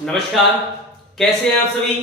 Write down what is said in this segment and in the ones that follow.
नमस्कार, कैसे हैं आप सभी।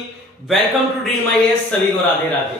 Welcome to dream IAS. सभी को राधे राधे।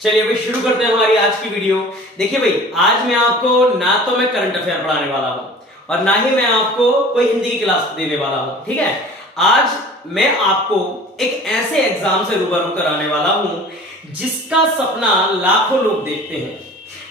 चलिए भाई शुरू करते हैं हमारी आज की वीडियो। देखिए भाई, आज मैं आपको ना तो मैं करंट अफेयर पढ़ाने वाला हूं और ना ही मैं आपको कोई हिंदी की क्लास देने वाला हूं। ठीक है, आज मैं आपको एक ऐसे एग्जाम से रूबरू कराने वाला हूं जिसका सपना लाखों लोग देखते हैं।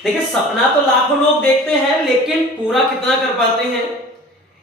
देखिए, सपना तो लाखों लोग देखते हैं, लेकिन पूरा कितना कर पाते हैं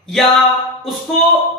या उसको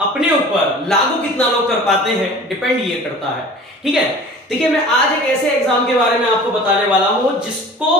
अपने ऊपर लागू कितना लोग कर पाते हैं, डिपेंड ये करता है। ठीक है, देखिए मैं आज एक ऐसे एग्जाम के बारे में आपको बताने वाला हूं जिसको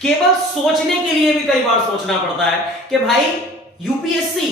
केवल सोचने के लिए भी कई बार सोचना पड़ता है कि भाई यूपीएससी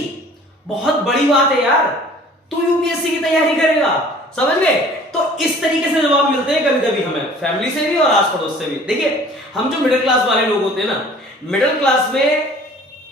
बहुत बड़ी बात है यार, तू यूपीएससी की तैयारी करेगा, समझ गए। तो इस तरीके से जवाब मिलते हैं कभी कभी हमें, फैमिली से भी और आस पड़ोस से भी। देखिए, हम जो मिडिल क्लास वाले लोग होते हैं ना, मिडिल क्लास में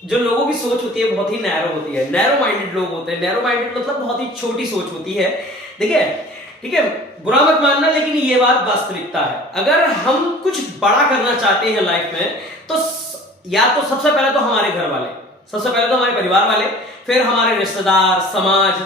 जो लोगों की सोच होती है बहुत ही नैरो होती है, नैरो माइंडेड लोग होते हैं। नैरो माइंडेड मतलब बहुत ही छोटी सोच होती है। देखिए, ठीक है, बुरा मत मानना, लेकिन ये बात वास्तविकता है। अगर हम कुछ बड़ा करना चाहते हैं लाइफ में, तो या तो सबसे पहले तो हमारे घर वाले, सबसे पहले तो हमारे परिवार वाले, फिर हमारे रिश्तेदार, समाज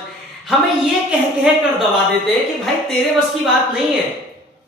हमें ये कह कर दबा देते हैं कि भाई तेरे बस की बात नहीं है,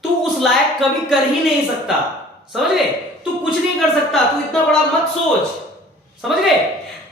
तू उस लायक कभी कर ही नहीं सकता, समझ गए, तू कुछ नहीं कर सकता, तू इतना बड़ा मत सोच, समझ गए।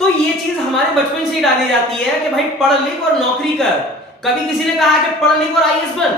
तो ये चीज हमारे बचपन से ही डाली जाती है कि भाई पढ़ लिख और नौकरी कर। कभी किसी ने कहा कि पढ़ लिख और आईएएस बन,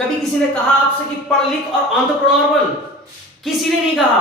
कभी किसी ने कहा आपसे कि पढ़ लिख और एंटरप्रेन्योर बन, किसी ने नहीं कहा,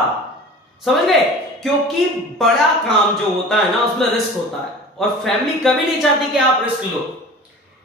समझ गए। क्योंकि बड़ा काम जो होता है ना, उसमें रिस्क होता है और फैमिली कभी नहीं चाहती कि आप रिस्क लो।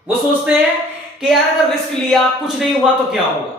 वो सोचते हैं कि यार अगर रिस्क लिया, कुछ नहीं हुआ तो क्या होगा।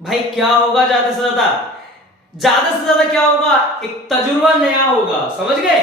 भाई क्या होगा, ज्यादा से ज्यादा क्या होगा, एक तजुर्बा नया होगा, समझ गए।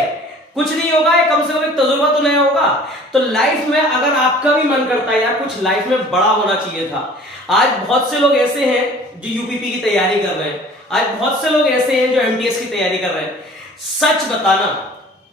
कुछ नहीं होगा, कम से कम एक तजुर्बा तो नया होगा। तो लाइफ में अगर आपका भी मन करता है यार कुछ लाइफ में बड़ा होना चाहिए था। आज बहुत से लोग ऐसे हैं जो यूपीपी की तैयारी कर रहे हैं, आज बहुत से लोग ऐसे हैं जो एमटीएस की तैयारी कर रहे हैं। सच बताना,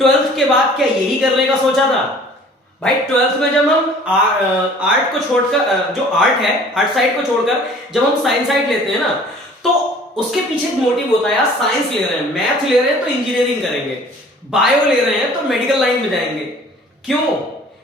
12th के बाद क्या यही करने का सोचा था? भाई 12th में जब हम आर्ट को छोड़कर, जो आर्ट है, आर्ट साइड को छोड़कर जब हम साइंस साइड लेते हैं ना, तो उसके पीछे एक मोटिव होता है यार, साइंस ले रहे हैं, मैथ ले रहे हैं तो इंजीनियरिंग करेंगे, बायो ले रहे हैं तो मेडिकल लाइन में जाएंगे। क्यों?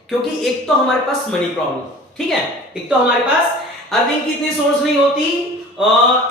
क्योंकि एक तो हमारे पास मनी प्रॉब्लम, ठीक है, एक तो हमारे पास अर्निंग की इतनी सोर्स नहीं होती,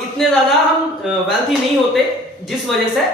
इतने ज्यादा हम वेल्थी नहीं होते, जिस वजह से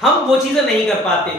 हम वो चीजें नहीं कर पाते।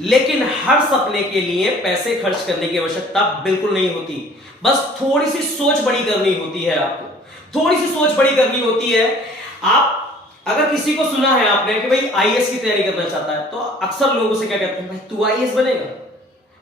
लेकिन हर सपने के लिए पैसे खर्च करने की आवश्यकता बिल्कुल नहीं होती। बस थोड़ी सी सोच बड़ी करनी होती है, आपको थोड़ी सी सोच बड़ी करनी होती है। आप अगर किसी को सुना है आपने कि भाई आईएएस की तैयारी करना चाहता है, तो अक्सर लोगों से क्या कहते हैं, भाई तू आईएएस बनेगा?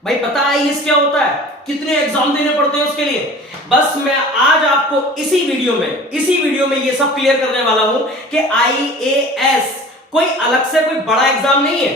भाई पता आईएएस क्या होता है, कितने एग्जाम देने पड़ते हैं उसके लिए। बस मैं आज आपको इसी वीडियो में ये सब क्लियर करने वाला हूं कि आईएएस कोई अलग से कोई बड़ा एग्जाम नहीं है।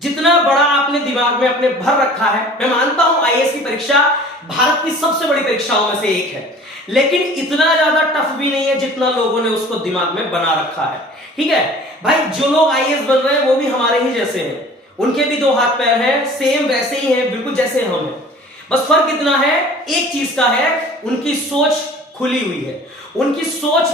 जितना बड़ा आपने दिमाग में अपने भर रखा है, मैं मानता हूं आईएएस की परीक्षा भारत की सबसे बड़ी परीक्षाओं में से एक है, लेकिन इतना ज्यादा टफ भी नहीं है जितना लोगों ने उसको दिमाग में बना रखा है। ठीक है भाई, जो लोग आईएएस बन रहे हैं वो भी हमारे ही जैसे हैं, उनके भी दो हाथ पैर हैं, सेम वैसे ही हैं, बिल्कुल जैसे हम हैं। बस फर्क इतना है, एक चीज का है, उनकी सोच खुली हुई है, उनकी सोच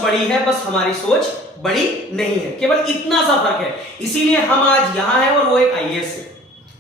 बड़ी है, बस हमारी सोच बड़ी नहीं है, केवल इतना सा फर्क है। इसीलिए हम आज यहां हैं और वो एक आईएएस है,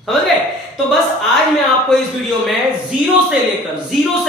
समझ गए। तो बस आज मैं आपको इस वीडियो में जीरो से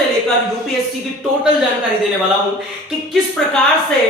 लेकर यूपीएससी की टोटल जानकारी देने वाला हूं कि किस प्रकार से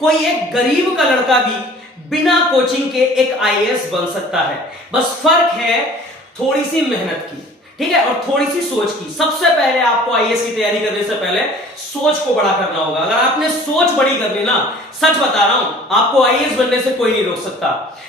कोई एक गरीब का लड़का भी बिना कोचिंग के एक आईएएस बन सकता है। बस फर्क है थोड़ी सी मेहनत की, ठीक है, और थोड़ी सी सोच की। सबसे पहले आपको आईएएस की तैयारी करने से पहले सोच को बड़ा करना होगा। अगर आपने सोच बड़ी कर ली ना, सच बता रहा हूं, आपको आईएएस बनने से कोई नहीं रोक सकता।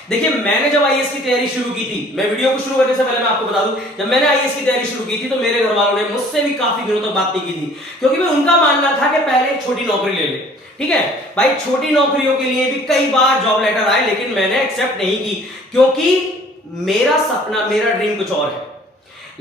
देखिए, मैंने जब आईएएस की तैयारी शुरू की थी, मैं वीडियो को शुरू करने से पहले मैं आपको बता दूं, जब मैंने आईएएस की तैयारी शुरू की थी तो मेरे घर वालों ने मुझसे भी काफी दिनों तक बात नहीं की थी, क्योंकि मैं उनका मानना था कि पहले एक छोटी नौकरी ले ले। ठीक है भाई, छोटी नौकरियों के लिए भी कई बार जॉब लेटर आए, लेकिन मैंने एक्सेप्ट नहीं की, क्योंकि मेरा सपना, मेरा ड्रीम कुछ और है।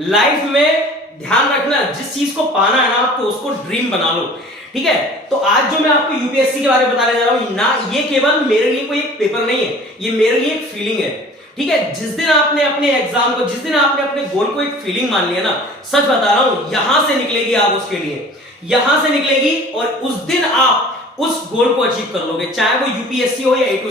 लाइफ में ध्यान रखना, जिस चीज को पाना है ना, आपको उसको ड्रीम बना लो। ठीक है, तो आज जो मैं आपको यूपीएससी के बारे में बताने जा रहा हूं ना, ये केवल मेरे लिए कोई एक पेपर नहीं है, ये मेरे लिए एक फीलिंग है। ठीक है, जिस दिन आपने अपने एग्जाम को, जिस दिन आपने अपने गोल को एक फीलिंग मान लिया ना, सच बता रहा हूं, यहां से निकलेगी आग उसके लिए, यहां से निकलेगी, और उस दिन आप उस गोल को अचीव कर लोगे, चाहे वो यूपीएससी हो या ए टू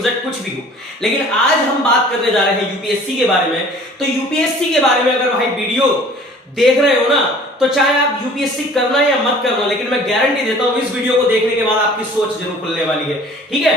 जेड कुछ भी हो। लेकिन आज हम बात करने जा रहे हैं यूपीएससी के बारे में। तो यूपीएससी के बारे में अगर भाई वीडियो देख रहे हो ना, तो चाहे आप यूपीएससी करना या मत करना, लेकिन मैं गारंटी देता हूं इस वीडियो को देखने के बाद आपकी सोच जरूर खुलने वाली है। ठीक है,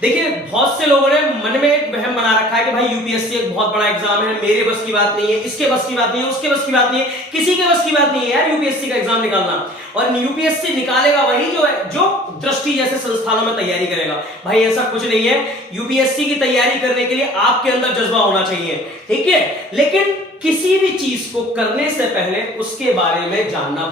देखिए बहुत से लोगों ने मन में एक वहम बना रखा है कि भाई यूपीएससी एक बहुत बड़ा एग्जाम है, मेरे बस की बात नहीं है, इसके बस की बात नहीं है, उसके बस की बात नहीं है, किसी के बस की बात नहीं है यार यूपीएससी का एग्जाम निकालना। और यूपीएससी निकालेगा वही जो दृष्टि जैसे संस्थानों में तैयारी करेगा। भाई ऐसा कुछ नहीं है, यूपीएससी की तैयारी करने के लिए आपके अंदर जज्बा होना चाहिए, ठीक है, लेकिन किसी भी चीज को करने से पहले उसके बारे में जानना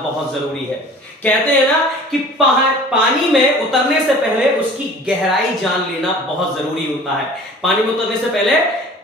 बहुत जरूरी है। कहते हैं ना कि पानी में उतरने से पहले उसकी गहराई जान लेना बहुत जरूरी होता है। पानी में उतरने से पहले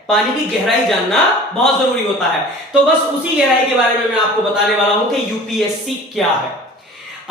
पानी की गहराई जानना बहुत जरूरी होता है। तो बस उसी गहराई के बारे में मैं आपको बताने वाला हूं कि यूपीएससी क्या है।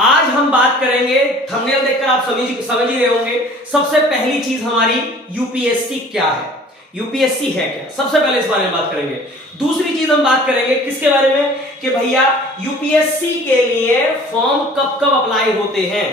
आज हम बात करेंगे, थंबनेल देखकर आप समझ ही रहे होंगे, सबसे पहली चीज हमारी यूपीएससी क्या है, यूपीएससी है क्या, सबसे पहले इस बारे में बात करेंगे। दूसरी चीज हम बात करेंगे किसके बारे में कि भैया यूपीएससी के लिए फॉर्म कब कब अप्लाई होते हैं,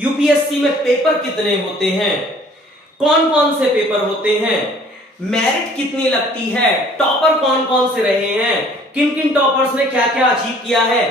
यूपीएससी में पेपर कितने होते हैं, कौन कौन से पेपर होते हैं, मेरिट कितनी लगती है, टॉपर कौन कौन से रहे हैं, किन किन टॉपर्स ने क्या क्या अचीव किया है,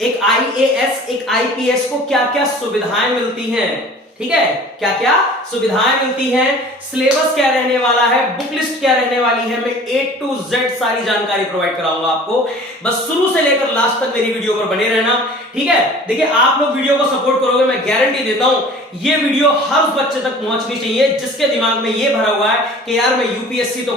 एक आईएएस एक आईपीएस को क्या क्या सुविधाएं मिलती हैं, ठीक है, क्या क्या सुविधाएं मिलती हैं, सिलेबस क्या रहने वाला है, बुक लिस्ट क्या रहने वाली है, मैं A to Z सारी जानकारी प्रोवाइड कराऊंगा आपको। बस शुरू से लेकर लास्ट तक मेरी वीडियो पर बने रहना, ठीक है। देखिए आप लोग वीडियो को सपोर्ट करोगे, मैं गारंटी देता हूं ये वीडियो हर उस बच्चे तक पहुंचनी चाहिए जिसके दिमाग में ये भरा हुआ है कि यार मैं यूपीएससी तो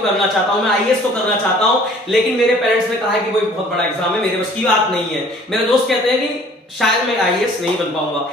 करना चाहता हूं, मैं आईएएस तो करना चाहता हूं, लेकिन मेरे पेरेंट्स ने कहा है कि वो बहुत बड़ा एग्जाम है, मेरे बस की बात नहीं है, मेरे दोस्त कहते हैं कि शायद मैं आईएएस नहीं बन पाऊंगा,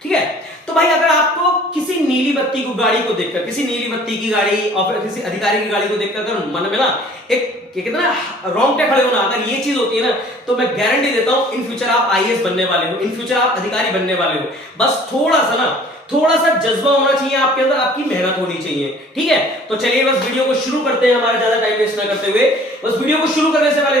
ठीक है। तो भाई अगर आपको किसी नीली बत्ती को गाड़ी को देखकर, किसी नीली बत्ती की गाड़ी और फिर किसी अधिकारी की गाड़ी को देखकर अगर मन में ना एक कितना रोंगटे खड़े होना, अगर ये चीज होती है ना, तो मैं गारंटी देता हूं इन फ्यूचर आप आईएएस बनने वाले हो, इन फ्यूचर आप अधिकारी बनने वाले हो। बस थोड़ा सा जज्बा होना चाहिए आपके अंदर, आपकी मेहनत होनी चाहिए, ठीक है। तो चलिए बस वीडियो को शुरू करते हैं, हमारा ज्यादा टाइम वेस्ट ना करते हुए। बस वीडियो को शुरू करने से पहले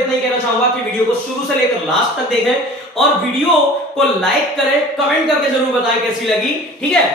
इतना ही कहना चाहूंगा कि वीडियो को शुरू से लेकर लास्ट तक देखें और वीडियो को लाइक करें, कमेंट करके जरूर बताएं कैसी लगी, ठीक है।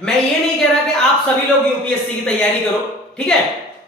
मैं ये नहीं कह रहा कि आप सभी लोग यूपीएससी की तैयारी करो, ठीक है।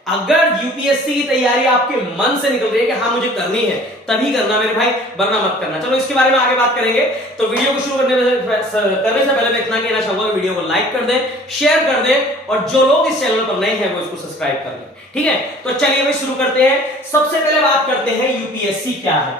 अगर यूपीएससी की तैयारी आपके मन से निकल रही है कि हाँ मुझे करनी है, तभी करना मेरे भाई, वरना मत करना। चलो इसके बारे में आगे बात करेंगे। तो वीडियो को शुरू करने से पहले मैं इतना कहना चाहूंगा वीडियो को लाइक कर दें, शेयर कर दें और जो लोग इस चैनल पर नए हैं वो इसको सब्सक्राइब कर लें, ठीक है। तो चलिए भाई शुरू करते हैं। सबसे पहले बात करते हैं यूपीएससी क्या है।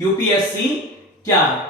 यूपीएससी क्या है?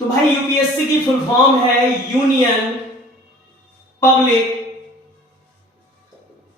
तो भाई यूपीएससी की फुल फॉर्म है यूनियन पब्लिक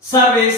सर्विस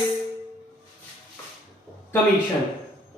कमीशन,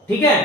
ठीक है,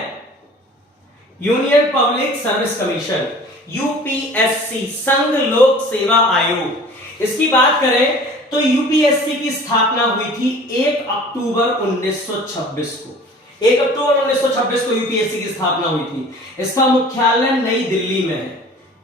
union public service commission, UPSC, संघ लोक सेवा आयोग। इसकी बात करें तो यूपीएससी की स्थापना हुई थी 1 अक्टूबर 1926 को। 1 अक्टूबर 1926 को यूपीएससी की स्थापना हुई थी। इसका मुख्यालय नई दिल्ली में है,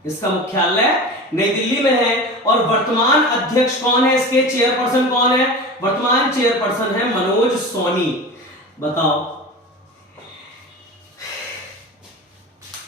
इसका मुख्यालय नई दिल्ली में है। और वर्तमान अध्यक्ष कौन है, इसके चेयरपर्सन कौन है? वर्तमान चेयरपर्सन है मनोज सोनी। बताओ,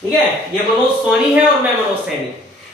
ठीक है, ये मनोज सोनी है और मैं मनोज सैनी।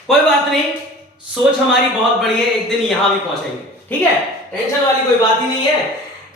कोई बात नहीं, सोच हमारी बहुत बड़ी है, एक दिन यहां भी पहुंचेंगे, ठीक है, टेंशन वाली कोई बात ही नहीं है।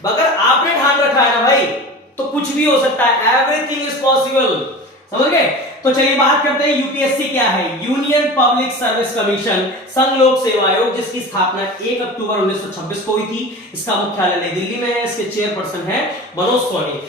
अगर आपने ठान रखा है ना भाई, तो कुछ भी हो सकता है, एवरीथिंग इज पॉसिबल, समझ गए। तो चलिए बात करते हैं यूपीएससी क्या है। यूनियन पब्लिक सर्विस कमीशन, संघ लोक सेवा आयोग, जिसकी स्थापना 1 अक्टूबर 1926 को हुई थी। इसका मुख्यालय नई दिल्ली में है, इसके चेयरपर्सन है मनोज सोनी।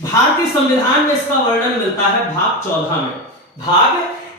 भारतीय संविधान में इसका वर्णन मिलता है भाग 14 में। भाग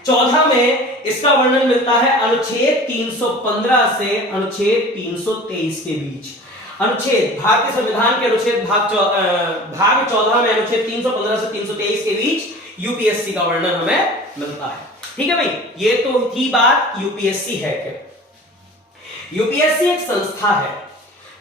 14 में इसका वर्णन मिलता है अनुच्छेद 315 से अनुच्छेद 323 के बीच। अनुच्छेद, भारतीय संविधान के अनुच्छेद भाग 14 में अनुच्छेद 315 से 323 के बीच यूपीएससी का वर्णन हमें मिलता है, ठीक है भाई। ये तो थी बात यूपीएससी है क्या। यूपीएससी एक संस्था है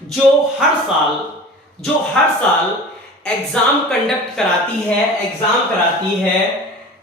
जो हर साल एग्जाम कंडक्ट कराती है,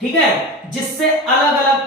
ठीक है, जिससे अलग अलग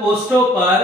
पोस्टों पर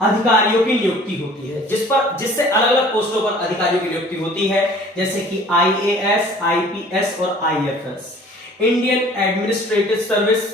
अधिकारियों की नियुक्ति होती है, जिससे अलग अलग पोस्टों पर अधिकारियों की नियुक्ति होती है, जैसे कि आईएएस, आईपीएस और IFS, Indian administrative service,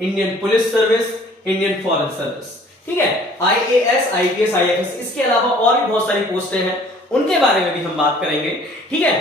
Indian police service, Indian foreign service, ठीक है, आईएएस, आईपीएस, आईएफएस। इसके अलावा और भी बहुत सारी पोस्टें हैं, उनके बारे में भी हम बात करेंगे, ठीक है।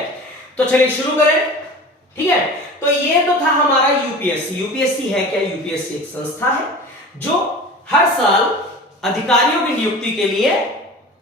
तो चलिए शुरू करें। ठीक है, तो ये तो था हमारा यूपीएससी। यूपीएससी है क्या? यूपीएससी एक संस्था है जो हर साल अधिकारियों की नियुक्ति के लिए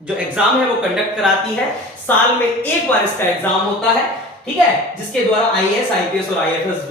जो एग्जाम है वो कंडक्ट कराती है। साल में एक बार इसका एग्जाम होता है, ठीक है, जिसके द्वारा आईएएस, आईपीएस और आईएफएस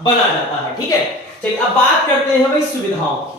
बना जाता है। ठीक है, चलिए अब बात करते हैं भाई सुविधाओं की।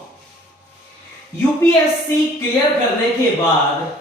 यूपीएससी क्लियर करने के बाद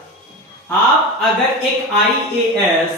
आप अगर एक आईएएस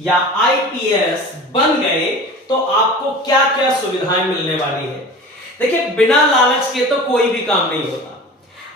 या आईपीएस बन गए तो आपको क्या क्या सुविधाएं मिलने वाली है। देखिए, बिना लालच के तो कोई भी काम नहीं होता।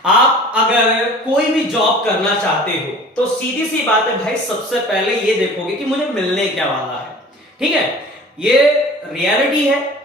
आप अगर कोई भी जॉब करना चाहते हो तो सीधी सी बात है भाई, सबसे पहले ये देखोगे कि मुझे मिलने क्या वाला है। ठीक है, ये रियलिटी है।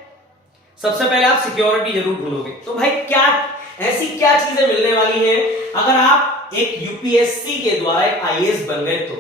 सबसे पहले आप सिक्योरिटी जरूर ढूंढोगे। तो भाई क्या ऐसी क्या चीजें मिलने वाली हैं अगर आप एक यूपीएससी के द्वारा एक आईएएस बन गए तो?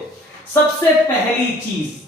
सबसे पहली चीज,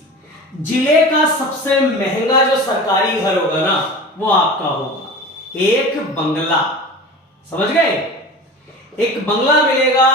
जिले का सबसे महंगा जो सरकारी घर होगा ना वो आपका होगा, एक बंगला। समझ गए? एक बंगला मिलेगा।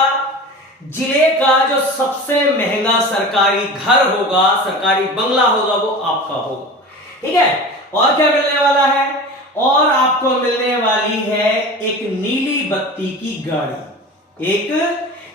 जिले का जो सबसे महंगा सरकारी घर होगा, सरकारी बंगला होगा, वो आपका होगा। ठीक है, और क्या मिलने वाला है? और आपको मिलने वाली है एक नीली बत्ती की गाड़ी। एक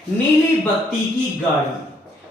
नीली बत्ती की गाड़ी।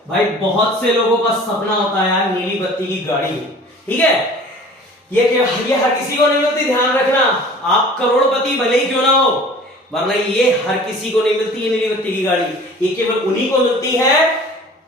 भाई बहुत से लोगों का सपना होता है यार नीली बत्ती की गाड़ी। ठीक है, ये हर किसी को नहीं मिलती, ध्यान रखना। आप करोड़पति भले ही क्यों ना हो, वरना ये हर किसी को नहीं मिलती है नीली बत्ती की गाड़ी। ये केवल उन्हीं को मिलती है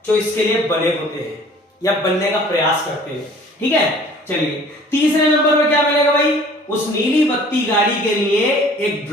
जो इसके लिए बने होते हैं या बनने का प्रयास करते हैं। ठीक है, चलिए तीसरे नंबर पे क्या मिलेगा भाई? उस नीली बत्ती गाड़ी के लिए एक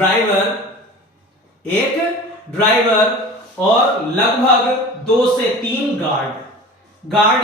ड्राइवर और लगभग 2 से 3 गार्ड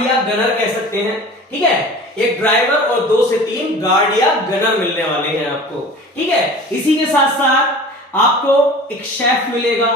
या गनर कह सकते हैं। ठीक है, एक ड्राइवर और 2 से 3 गार्ड या गनर मिलने वाले हैं आपको। ठीक है, इसी के साथ साथ आपको एक शेफ मिलेगा।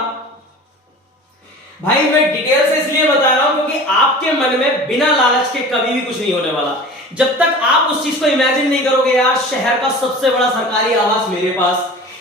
भाई मैं डिटेल से इसलिए बता रहा हूं क्योंकि आपके मन में बिना लालच के कभी भी कुछ नहीं होने वाला जब तक आप उस चीज को इमेजिन नहीं करोगे। यार शहर का सबसे बड़ा सरकारी आवास मेरे पास,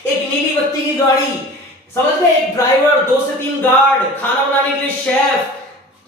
एक नीली बत्ती की गाड़ी, समझ गए, एक ड्राइवर, 2 से 3 गार्ड, खाना बनाने के लिए शेफ,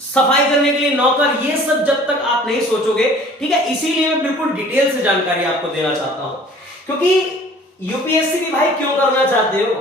सफाई करने के लिए नौकर, ये सब जब तक आप नहीं सोचोगे। ठीक है, इसीलिए मैं बिल्कुल डिटेल से जानकारी आपको देना चाहता हूं। क्योंकि यूपीएससी भी भाई क्यों करना चाहते हो?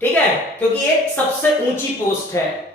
ठीक है, क्योंकि एक सबसे ऊंची पोस्ट है,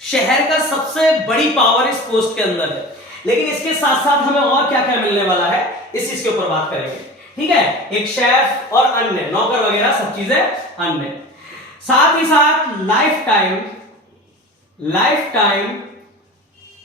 शहर का सबसे बड़ी पावर इस पोस्ट के अंदर है। लेकिन इसके साथ साथ हमें और क्या क्या मिलने वाला है इस चीज के ऊपर बात करेंगे। ठीक है, एक शेफ और अन्य नौकर वगैरह सब चीजें अन्य, साथ ही साथ लाइफ टाइम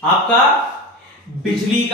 आपका बिजली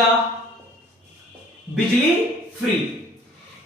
फ्री,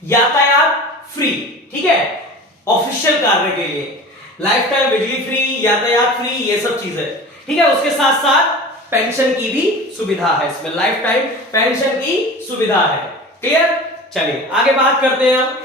यातायात फ्री। ठीक है, ऑफिशियल कार्य के लिए लाइफ टाइम बिजली फ्री, यातायात फ्री, ये सब चीजें। ठीक है, उसके साथ साथ पेंशन की भी सुविधा है इसमें, लाइफ टाइम पेंशन की सुविधा है। क्लियर? चलिए आगे बात करते हैं हम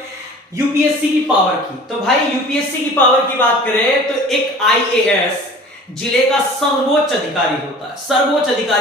यूपीएससी की पावर की। तो भाई यूपीएससी की पावर की बात करें तो एक आईएएस जिले का सर्वोच्च अधिकारी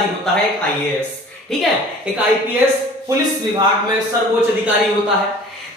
होता है एक आईएएस। ठीक है, एक आईपीएस पुलिस विभाग में सर्वोच्च अधिकारी होता है।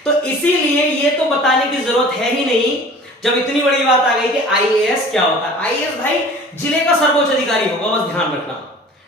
तो इसीलिए ये तो बताने की जरूरत है ही नहीं जब इतनी बड़ी बात आ गई कि आईएएस क्या होता है। आईएएस भाई जिले का सर्वोच्च अधिकारी होगा, बस ध्यान रखना।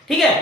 ठीक है,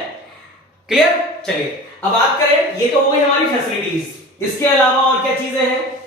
क्लियर? चलिए अब बात करें, ये तो हो गई हमारी फैसिलिटीज। इसके अलावा और क्या चीजें हैं?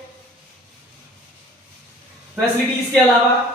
फैसिलिटीज के अलावा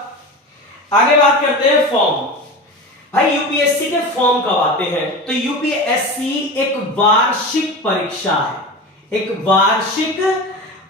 आगे बात करते हैं फॉर्म। भाई यूपीएससी के फॉर्म कब आते हैं? तो यूपीएससी एक वार्षिक परीक्षा है, एक वार्षिक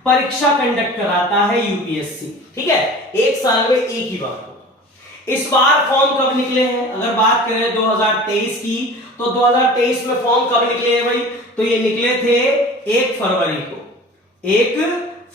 परीक्षा कंडक्ट कराता है यूपीएससी। ठीक है, एक साल में एक ही बार होगा। इस बार फॉर्म कब निकले हैं? अगर बात करें 2023 की, तो 2023 में फॉर्म कब निकले हैं भाई? तो ये निकले थे 1 फरवरी को, 1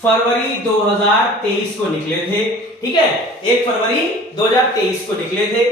फरवरी 2023 को निकले थे। ठीक है, 1 फरवरी 2023 को निकले थे।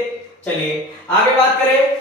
चलिए आगे बात करें,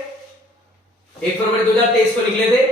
1 फरवरी 2023 को निकले थे।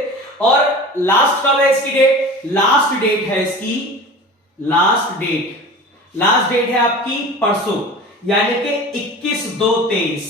और लास्ट कब है इसकी डेट? लास्ट डेट है इसकी, लास्ट डेट है आपकी परसों, यानी कि 21/2/23।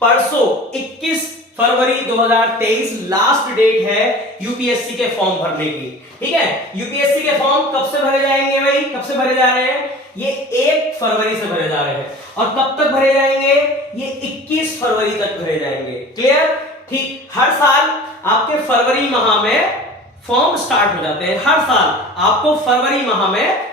परसों 21 फरवरी 2023 लास्ट डेट है यूपीएससी के फॉर्म भरने की। ठीक है, यूपीएससी के फॉर्म कब से भरे जाएंगे भाई? कब से भरे जा रहे हैं? ये 1 फरवरी से भरे जा रहे हैं। और कब तक भरे जाएंगे? ये 21 फरवरी तक भरे जाएंगे। क्लियर? ठीक, हर साल आपके फरवरी माह में फॉर्म स्टार्ट हो जाते हैं। हर साल आपको फरवरी माह में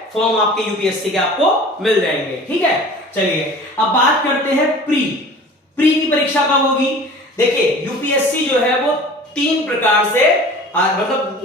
फॉर्म आपके यूपीएससी के आपको मिल जाएंगे। ठीक है, चलिए अब बात करते हैं प्री की परीक्षा कब होगी। देखिए यूपीएससी जो है वो 3 प्रकार से मतलब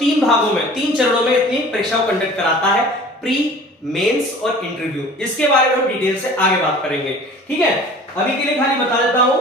3 भागों में 3 चरणों में अपनी परीक्षा को कंडक्ट कराता है, प्री, मेंस और इंटरव्यू। इसके बारे में हम डिटेल से आगे बात करेंगे। ठीक है, अभी के लिए खाली बता देता हूं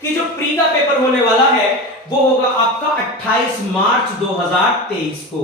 कि जो प्री का पेपर होने वाला है वो होगा आपका 28 मार्च 2023 को।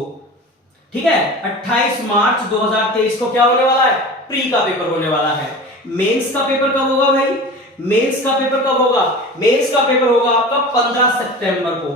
ठीक है, 28 मार्च 2023 को क्या होने वाला है, प्री का पेपर होने वाला है। मेंस का पेपर कब होगा भाई, मेंस का पेपर कब होगा, मेंस का पेपर होगा आपका 15 सितंबर को,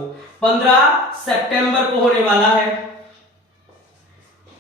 15 सितंबर को होने वाला है।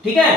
ठीक है,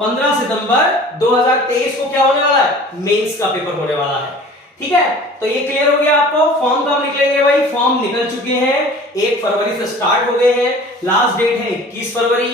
15 सितंबर 2023 को क्या होने वाला है, मेंस का पेपर होने वाला है। ठीक है, तो ये क्लियर हो गया आपको। फॉर्म कब निकलेंगे भाई, फॉर्म निकल चुके हैं, 1 फरवरी से स्टार्ट हो गए हैं, लास्ट डेट है 21 फरवरी।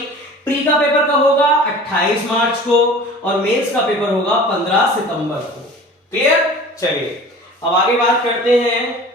प्री का पेपर कब होगा, 28 मार्च को, और मेंस का पेपर होगा 15 सितंबर को। क्लियर, चलिए अब आगे बात करते हैं।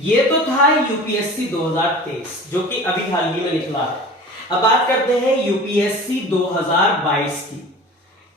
ये तो था यूपीएससी 2023 जो कि अभी हाल ही में निकला है। अब बात करते हैं यूपीएससी 2022 की।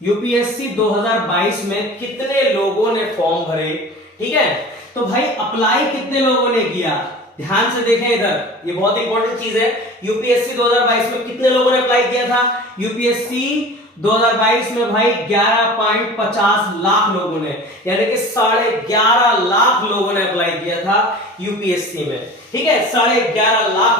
यूपीएससी 2022 में कितने लोगों ने फॉर्म भरे। ठीक है, तो भाई अप्लाई कितने लोगों ने किया, ध्यान से देखें इधर, ये बहुत इंपॉर्टेंट चीज है। यूपीएससी 2022 में कितने लोगों ने अप्लाई किया था, यूपीएससी 2022 में भाई 11.50 लाख लोगों ने, यानी कि 11.5 लाख लोगों ने अप्लाई किया था यूपीएससी में। ठीक है, 11.5 लाख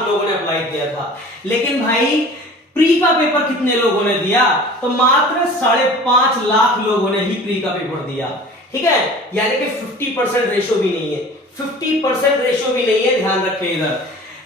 लोगों ने अप्लाई किया था। लेकिन भाई प्री का पेपर कितने लोगों ने दिया, तो मात्र 5.5 लाख लोगों ने ही प्री का पेपर दिया। ठीक है, यानी कि 50% रेशो भी नहीं है, 50% रेशो भी नहीं है, ध्यान रखें इधर।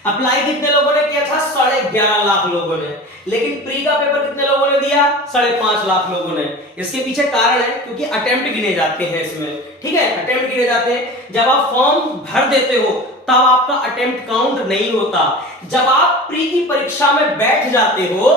अप्लाई कितने लोगों ने किया था, 11.5 लाख लोगों ने, लेकिन प्री का पेपर कितने लोगों ने दिया, 5.5 लाख लोगों ने। इसके पीछे कारण है क्योंकि अटेम्प्ट गिने जाते हैं इसमें। ठीक है, अटेम्प्ट गिने जाते हैं। जब आप फॉर्म भर देते हो तब आपका अटेम्प्ट काउंट नहीं होता, जब आप प्री की परीक्षा में बैठ जाते हो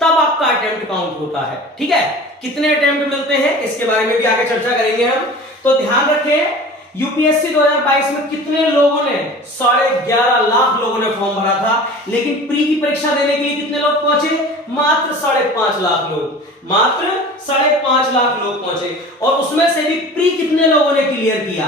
तब आपका अटेम्प्ट काउंट होता है। ठीक है, कितने अटेम्प्ट मिलते हैं इसके बारे में भी आगे चर्चा करेंगे हम। तो ध्यान रखें, यूपीएससी 2022 में कितने लोगों ने, 11.5 लाख लोगों ने फॉर्म भरा था, लेकिन प्री की परीक्षा देने के लिए कितने लोग पहुंचे, मात्र 5.5 लाख लोग, मात्र 5.5 लाख लोग पहुंचे। और उसमें से भी प्री कितने लोगों ने क्लियर किया,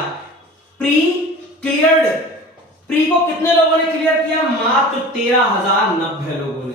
प्री को कितने लोगों ने क्लियर किया, मात्र 13,090 लोगों ने।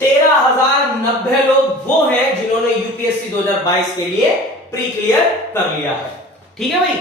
13,090 लोग वो हैं जिन्होंने यूपीएससी 2022 के लिए प्री क्लियर कर लिया है। ठीक है भाई,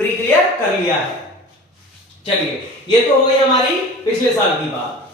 प्री क्लियर कर लिया है। चलिए, ये तो हो गई हमारी पिछले साल की बात।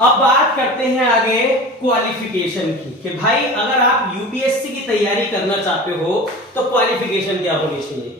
अब बात करते हैं आगे क्वालिफिकेशन की, कि भाई अगर आप यूपीएससी की तैयारी करना चाहते हो तो क्वालिफिकेशन क्या होनी चाहिए।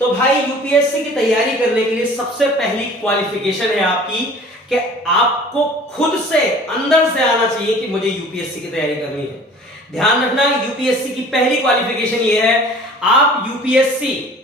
तो भाई यूपीएससी की तैयारी करने के लिए सबसे पहली क्वालिफिकेशन है आपकी कि आपको खुद से अंदर से आना चाहिए कि मुझे यूपीएससी की तैयारी करनी है। ध्यान रखना, यूपीएससी की पहली क्वालिफिकेशन ये है, आप यूपीएससी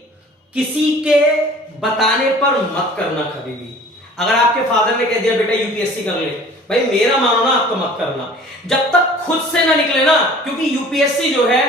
किसी के बताने पर मत करना कभी भी। अगर आपके फादर ने कह दिया बेटा यूपीएससी कर ले, भाई मेरा मानो ना, आपको मत करना जब तक खुद से ना निकले ना, क्योंकि यूपीएससी जो है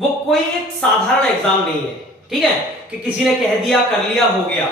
वो कोई एक साधारण एग्जाम नहीं है। ठीक है, कि किसी ने कह दिया कर लिया हो गया,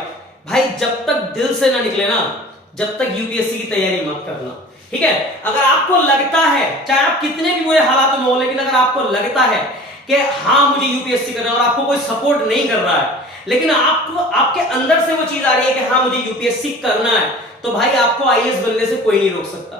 भाई जब तक दिल से ना निकले ना, जब तक यूपीएससी की तैयारी मत करना। ठीक है, अगर आपको लगता है, चाहे आप कितने भी बुरे हालात में हो, लेकिन अगर आपको लगता है कि हाँ मुझे यूपीएससी करना है और आपको कोई सपोर्ट नहीं कर रहा है, लेकिन आपको आपके अंदर से वो चीज आ रही है कि हाँ मुझे यूपीएससी करना है, तो भाई आपको आईएएस बनने से कोई नहीं रोक सकता।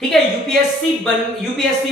ठीक है, यूपीएससी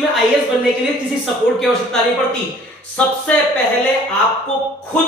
में आईएएस बनने के लिए किसी सपोर्ट की आवश्यकता नहीं पड़ती। सबसे पहले आपको खुद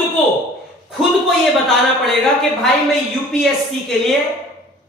को यह बताना पड़ेगा कि भाई मैं यूपीएससी के लिए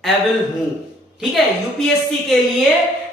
एबल हूं। ठीक है, यूपीएससी के लिए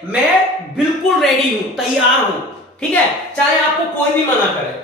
मैं बिल्कुल रेडी हूं, तैयार हूं। ठीक है, चाहे आपको कोई भी मना करे,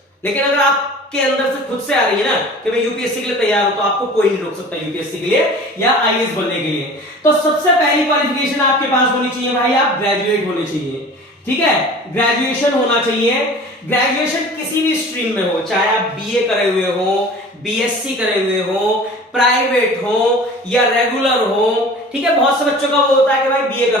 लेकिन अगर आपके अंदर से खुद से आ रही है ना कि मैं यूपीएससी के लिए तैयार हूं, तो आपको कोई नहीं रोक सकता यूपीएससी के लिए या आईएएस बनने के लिए। तो सबसे पहली क्वालिफिकेशन आपके पास होनी चाहिए भाई, आप ग्रेजुएट होने चाहिए। ठीक है, ग्रेजुएशन होना चाहिए। ग्रेजुएशन किसी भी स्ट्रीम में हो, चाहे आप बीए करे हुए हो, बीएससी करे हुए हो, प्राइवेट हो या रेगुलर हो। ठीक है, बहुत से बच्चों का वो होता है कि भाई बीए कर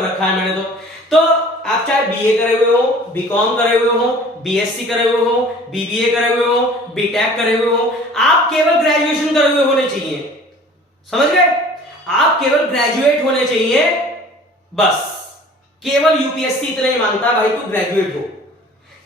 रखा है मैंने, तो आप चाहे बीए करे हुए हो, बीकॉम करे हुए हो, बीएससी करे हुए हो, बीबीए करे हुए हो, बीटेक करे हुए हो, आप केवल ग्रेजुएशन करे हुए होने चाहिए। समझ गए? आप केवल ग्रेजुएट होने चाहिए, बस केवल यूपीएससी इतना ही मांगता है भाई तू ग्रेजुएट हो,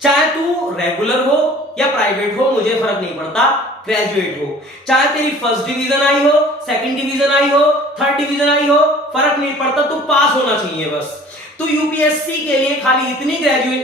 चाहे तू रेगुलर हो या प्राइवेट हो, मुझे फर्क नहीं पड़ता, ग्रेजुएट हो। चाहे तेरी फर्स्ट डिवीजन आई हो, सेकंड डिवीजन आई हो, थर्ड डिवीजन आई हो, फर्क नहीं पड़ता, तू पास होना चाहिए बस। तो यूपीएससी के लिए खाली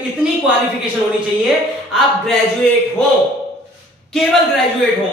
इतनी क्वालिफिकेशन होनी चाहिए, आप ग्रेजुएट हो, केवल ग्रेजुएट हो।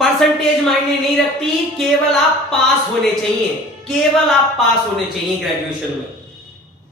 परसेंटेज मायने नहीं रखती, केवल आप पास होने चाहिए, केवल आप पास होने चाहिए ग्रेजुएशन में।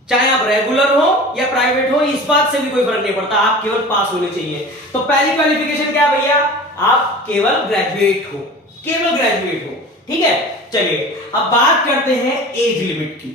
चाहे आप रेगुलर हो या प्राइवेट हो, इस बात से भी कोई फर्क नहीं पड़ता, आप केवल पास होने चाहिए। तो पहली क्वालिफिकेशन क्या है भैया? आप केवल ग्रेजुएट हो, केवल ग्रेजुएट हो। ठीक है, चलिए अब बात करते हैं एज लिमिट की।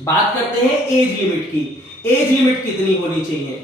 बात करते हैं एज लिमिट की। एज लिमिट कितनी होनी चाहिए?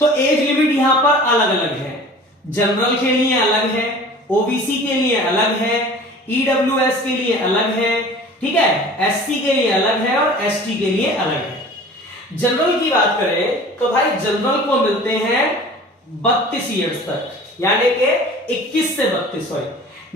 तो एज लिमिट यहां पर अलग अलग है। जनरल के लिए अलग है, ओबीसी के लिए अलग है, ईडब्ल्यूएस के लिए अलग है, ठीक है, एससी के लिए अलग है और एसटी के लिए अलग है। जनरल की बात करें तो भाई जनरल को मिलते हैं 32 ईयर्स तक, यानी कि 21 से 32।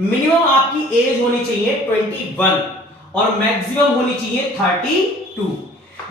मिनिमम आपकी एज होनी चाहिए 21 और मैक्सिमम होनी चाहिए 32।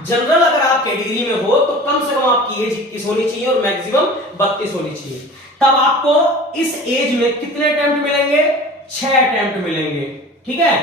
जनरल अगर आप कैटेगरी में हो तो कम से कम आपकी एज 21 होनी चाहिए और मैक्सिमम 32 होनी चाहिए। तब आपको इस एज में कितने अटेम्प्ट मिलेंगे? 6 अटेम्प्ट मिलेंगे। ठीक है,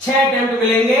6 अटेम्प्ट मिलेंगे।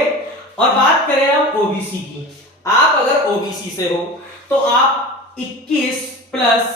और बात करें हम ओबीसी की, आप अगर ओबीसी से हो तो आप 21 प्लस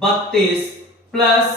32 प्लस,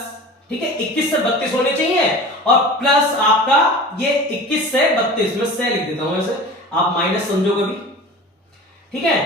ठीक है, 21 से 32 होने चाहिए और प्लस आपका ये 21 से 32 में से लिख देता हूं ऐसे, आप माइनस समझो कभी। ठीक है,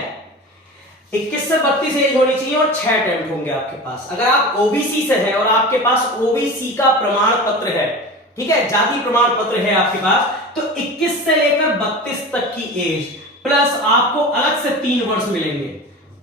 21 से 32 एज होनी चाहिए और 6 अटेम्प्ट होंगे आपके पास। अगर आप ओबीसी से हैं और आपके पास ओबीसी का प्रमाण पत्र है, ठीक है, जाति प्रमाण पत्र है आपके पास, तो 21 से लेकर 32 तक की एज प्लस आपको अलग से 3 वर्ष मिलेंगे।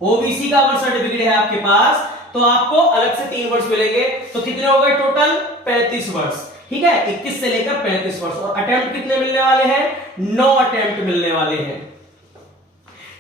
ओबीसी का अगर सर्टिफिकेट है आपके पास तो आपको अलग से 3 वर्ष मिलेंगे। तो कितने हो गए टोटल? 35 वर्ष। ठीक है, 21 से लेकर 35 वर्ष। और अटेम्प्ट कितने मिलने वाले हैं? 9 अटेम्प्ट मिलने वाले हैं,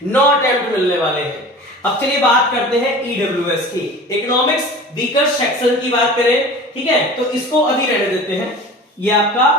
9 अटेम्प्ट मिलने वाले हैं। अब चलिए बात करते हैं ईडब्ल्यूएस की, इकोनॉमिक्स वीकर सेक्शन की बात करें। ठीक है, तो इसको अभी रहने देते हैं, ये आपका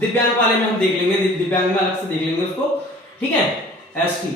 दिव्यांग वाले में हम देख लेंगे, दिव्यांग में अलग से देख लेंगे उसको। ठीक है, एसटी।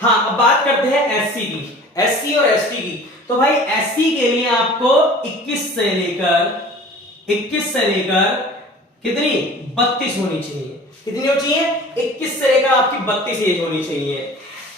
हाँ, अब बात करते हैं एससी की, एससी और एसटी की। तो भाई एससी के लिए आपको 21 से लेकर कितनी? 32 होनी चाहिए। कितनी होनी चाहिए? 21 से लेकर आपकी 32 एज होनी चाहिए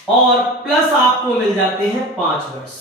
और प्लस आपको मिल जाते हैं 5 वर्ष।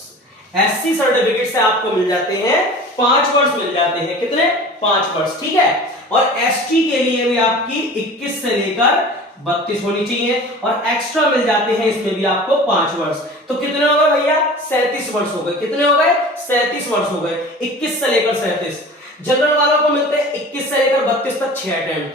एससी सर्टिफिकेट से आपको मिल जाते हैं 5 वर्ष मिल जाते हैं। कितने? 5 वर्ष। ठीक है, और एसटी के लिए भी आपकी 21 से लेकर 32 होनी चाहिए और एक्स्ट्रा मिल जाते हैं इसमें भी आपको 5 वर्ष। तो कितने हो गए भैया? 37 वर्ष हो गए। कितने हो गए? 37 वर्ष हो गए, 21 से लेकर 37। जनरल वालों को मिलते हैं 21 से लेकर 32 तक 6 अटेम्प्ट,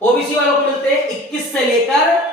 ओबीसी वालों को मिलते हैं 21 से लेकर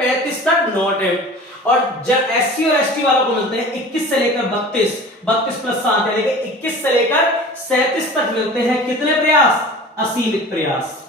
35 तक 9 अटेम्प्ट, और जब एससी और एसटी वालों को मिलते हैं 21 से लेकर 32 प्लस 7 यानी कि 21 से लेकर 37 तक मिलते हैं कितने प्रयास? असीमित प्रयास।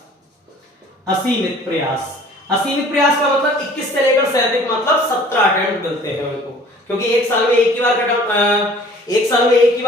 असीमित प्रयास। असीमित प्रयास का मतलब 21 से लेकर 37 मतलब 17 अटेम्प्ट मिलते हैं उनको, क्योंकि एक साल में एक ही बार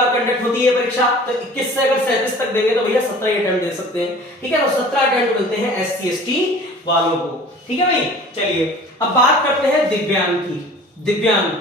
कंडक्ट होती है परीक्षा। तो 21 से अगर 37 तक देंगे तो भैया 17 अटेम्प्ट दे सकते हैं। ठीक है, तो 17 अटेम्प्ट मिलते हैं एससी एसटी वालों को। ठीक है भाई, चलिए अब बात करते हैं दिव्यांग की। दिव्यांग,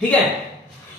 ठीक है,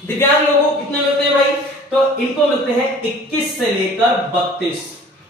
दिव्यांग लोगों को कितने मिलते हैं भाई? तो इनको मिलते हैं 21 से लेकर 32,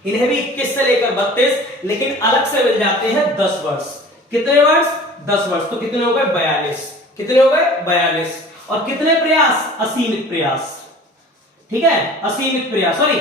इन्हें भी 21 से लेकर 32, लेकिन अलग से मिल जाते हैं 10 वर्ष। कितने वर्ष? 10 वर्ष। तो कितने हो गए? 42। कितने हो गए? 42। और कितने प्रयास? असीमित प्रयास। ठीक है, असीमित प्रयास, सॉरी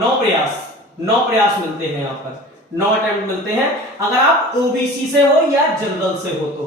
9 प्रयास। 9 प्रयास मिलते हैं यहां पर, 9 अटेम्प्ट मिलते हैं। अगर आप ओबीसी से हो या जनरल से हो तो,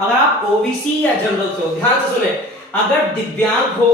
अगर आप ओबीसी या जनरल से हो, ध्यान से सुने, अगर दिव्यांग हो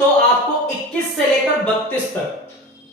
तो आपको 21 से लेकर 32 तक,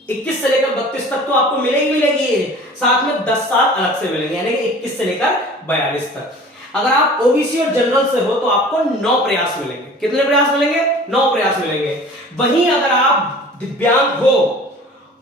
21 से लेकर 32 तक तो आपको मिलेगी, साथ में 10 साल अलग से मिलेंगे, यानी कि 21 से लेकर 42 तक। अगर आप ओबीसी और जनरल से हो तो आपको 9 प्रयास मिलेंगे। कितने प्रयास मिलेंगे? 9 प्रयास मिलेंगे। वहीं अगर आप दिव्यांग हो,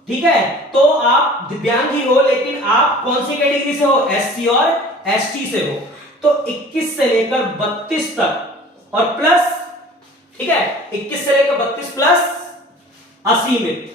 ठीक है, तो आप दिव्यांग ही हो लेकिन आप कौन सी कैटेगरी से हो? एससी और एसटी से हो, तो 21 से लेकर 32 तक और प्लस, ठीक है, 21 से लेकर 32 प्लस असीमित,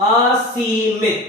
असीमित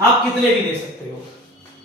आप कितने भी दे सकते हो,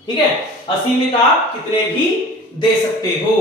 ठीक है, असीमित आप कितने भी दे सकते हो।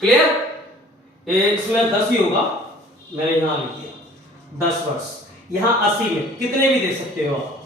क्लियर? इसमें 10 ही होगा, मैंने यहां लिख दिया 10 वर्ष, यहां असीमित कितने भी दे सकते हो आप।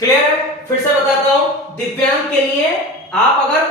क्लियर है? फिर से बताता हूं, दिव्यांग के लिए आप अगर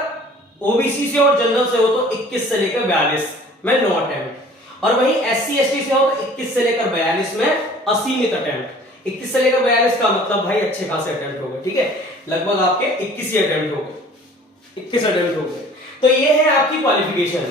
ओबीसी से और जनरल से हो तो 21 से लेकर 42 में नो अटेम्प्ट, और वहीं एससी एसटी से हो तो 21 से लेकर 42 में असीमित अटेम्प्ट। 21 से लेकर 42 का मतलब भाई अच्छे खासे अटेम्प्ट हो गए, ठीक है, लगभग आपके 21 ही अटेम्प्ट हो गए, 21 अटेम्प्ट हो गए। तो ये है आपकी क्वालिफिकेशन।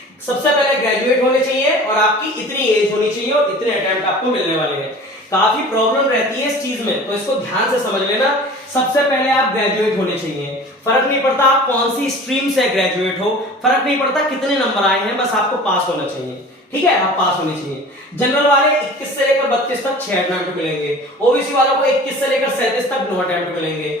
सबसे पहले ग्रेजुएट होने चाहिए और आपकी इतनी एज होनी चाहिए और इतने अटेम्प्ट आपको मिलने वाले हैं। काफी प्रॉब्लम रहती है इस चीज में, तो इसको ध्यान से समझ लेना। सबसे पहले आप ग्रेजुएट होने चाहिए, फर्क नहीं पड़ता आप कौन सी स्ट्रीम से ग्रेजुएट हो, फर्क नहीं पड़ता कितने नंबर आए हैं, बस आपको पास होना चाहिए, ठीक है, आप पास होने चाहिए। जनरल वाले 21 से लेकर 32 तक 6 अटेम्प्ट मिलेंगे, ओबीसी वालों को 21 से लेकर 37 तक 9 अटेम्प्ट मिलेंगे,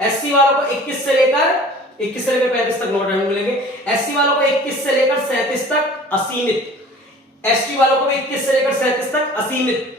एससी वालों को 21 से लेकर 35 तक 9 अटेम्प्ट मिलेंगे, एससी वालों को 21 से लेकर 37 तक असीमित, एसटी वालों को भी 21 से लेकर 37 तक असीमित,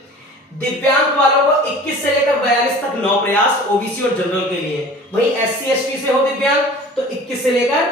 दिव्यांग वालों को 21 से लेकर 42 तक 9 प्रयास ओबीसी और जनरल के लिए। वहीं एससी एसटी से हो दिव्यांग तो 21 से लेकर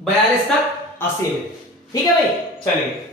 42 तक असीमित, ठीक है भाई। चलिए,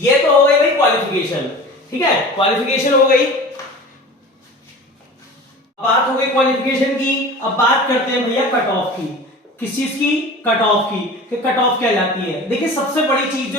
ये तो हो गई भाई क्वालिफिकेशन, ठीक है, क्वालिफिकेशन हो गई। बात हो गई क्वालिफिकेशन की, अब बात करते हैं भैया कट ऑफ की। किस चीज की? कट ऑफ की, कि कट ऑफ क्या जाती है। देखिए, सबसे बड़ी चीज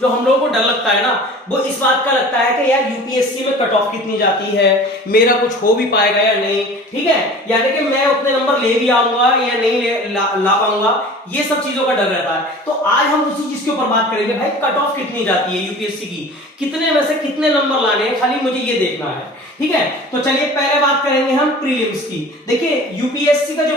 जो हम लोगों को डर लगता है ना, वो इस बात का लगता है कि यार यूपीएससी में कट ऑफ कितनी जाती है, मेरा कुछ हो भी पाएगा या नहीं, ठीक है, यानी कि मैं उतने नंबर ले भी आऊंगा या नहीं ला पाऊंगा, ये सब चीजों का डर रहता है। तो आज हम उसी चीज के ऊपर बात करेंगे, भाई कट ऑफ कितनी जाती है यूपीएससी की, कितने में से कितने नंबर लाने हैं, खाली मुझे ये देखना है, ठीक है। तो चलिए पहले बात करेंगे हम प्रीलिम्स की। देखिए, यूपीएससी का जो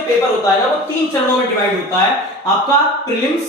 पेपर होता है ना, वो 3 चरणों में डिवाइड होता है आपका, प्रीलिम्स,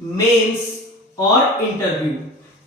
मेंस और इंटरव्यू।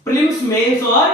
प्रीलिम्स, मेंस और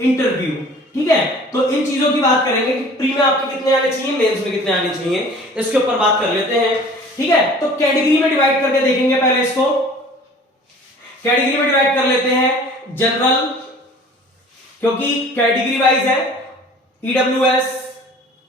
इंटरव्यू, ठीक है। तो इन चीजों की बात करेंगे कि प्री में आपके कितने आने चाहिए, मेंस में कितने आने चाहिए, इसके ऊपर बात कर लेते हैं, ठीक है। तो कैटेगरी में डिवाइड करके देखेंगे पहले इसको। कैटेगरी में डिवाइड कर लेते हैं, जनरल, क्योंकि कैटेगरी वाइज है, ईडब्ल्यूएस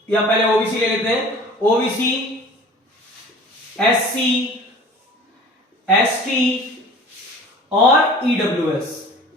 या पहले ओबीसी ले लेते हैं, ओबीसी, एससी, एसटी और ईडब्ल्यूएस,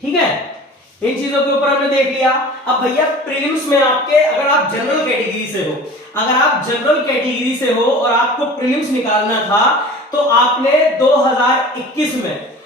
ठीक है। इन चीजों के ऊपर हमने देख लिया। अब भैया प्रीलिम्स में आपके, अगर आप जनरल कैटेगरी से हो, अगर आप जनरल कैटेगरी से हो और आपको प्रीलिम्स निकालना था, तो आपने 2021 में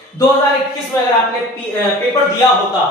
अगर आपने पेपर दिया होता,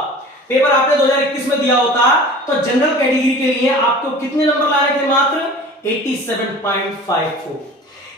पेपर आपने 2021 में दिया होता, तो जनरल कैटेगरी के लिए आपको कितने नंबर लाने थे? मात्र 87.54,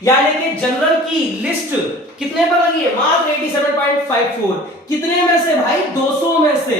यानी कि जनरल की लिस्ट कितने पर लगी है? मात्र 87.54। कितने में से भाई? 200 में से।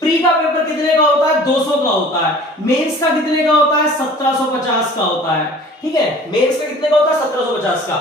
प्री का पेपर कितने का होता है? 200 का होता है। मेंस का कितने का होता है? 1750 का होता है, ठीक है। मेंस का कितने का होता है? 1750 का।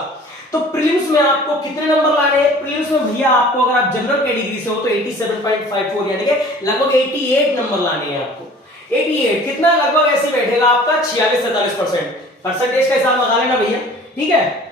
तो प्रीलिम्स में आपको कितने नंबर लाने हैं? प्रीलिम्स में भैया आपको, अगर आप जनरल कैटेगरी से हो तो 87.54 यानी कि लगभग 88 नंबर लाने हैं आपको। 88 कितना? लगभग ऐसे बैठेगा आपका 46-47%। परसेंटेज का हिसाब लगा लेना भैया, ठीक है।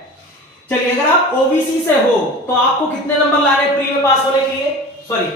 चलिए, अगर आप ओबीसी से हो तो आपको कितने नंबर लाने प्री में पास होने के लिए? सॉरी,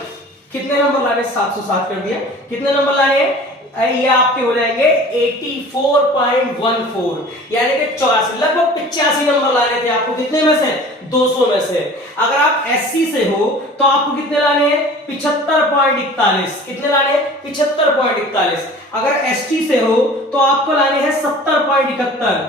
कितने नंबर लाने? 760 कर दिया। कितने नंबर लाने हैं? ये आपके हो जाएंगे 84.14, यानी कि 84, लगभग 85 नंबर लाने थे आपको। कितने में से? 200 में से। अगर आप एससी से हो तो आपको कितने लाने हैं? 75.41। कितने लाने हैं? 75.41। अगर एसटी से हो तो आपको लाने हैं 70.71।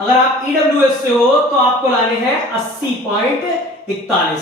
अगर आप ईडब्ल्यूएस से हो तो आपको लाने हैं 80.41।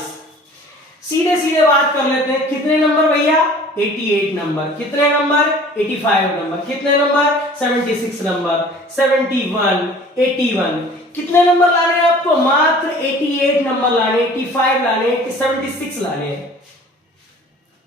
सीधे सीधे बात कर लेते हैं, कितने नंबर भैया? 88 नंबर। कितने नंबर? 85 नंबर। कितने नंबर? 76 नंबर, 71, 81। कितने नंबर लाने हैं आपको? मात्र 88 नंबर लाने, 85 लाने, 76 लाने हैं।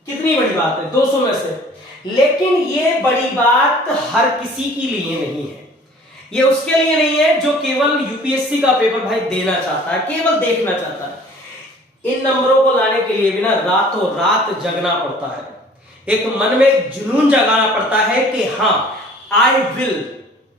कितनी बड़ी बात है? 200 में से। लेकिन ये बड़ी बात हर किसी के लिए नहीं है। ये उसके लिए नहीं है जो केवल यूपीएससी का पेपर भाई देना चाहता है, केवल देखना चाहता है। इन नंबरों को लाने के लिए भी ना रातों रात जगना पड़ता है, एक मन में जुनून जगाना पड़ता है कि हाँ, I will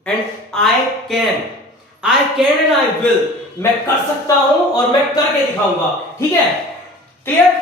and I can and I will, मैं कर सकता हूं और मैं करके दिखाऊंगा, ठीक है। क्लियर?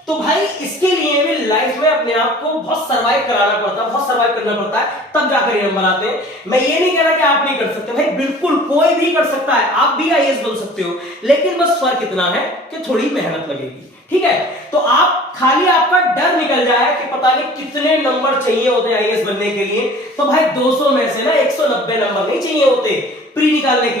तो भाई इसके लिए भी लाइफ में अपने आप को बहुत सर्वाइव कराना पड़ता है, बहुत सर्वाइव करना पड़ता है, तब जाकर ये नंबर आते हैं। मैं ये नहीं कह रहा कि आप नहीं कर सकते, भाई बिल्कुल कोई भी कर सकता है, आप भी आईएएस बन सकते हो, लेकिन बस फर्क इतना है कि थोड़ी मेहनत लगेगी। ठीक है, तो आप खाली आपका डर निकल जाए कि पता नहीं कितने नंबर चाहिए होते हैं आईएएस बनने के लिए, तो भाई 200 में से ना 190 नंबर नहीं चाहिए होते प्री निकालने के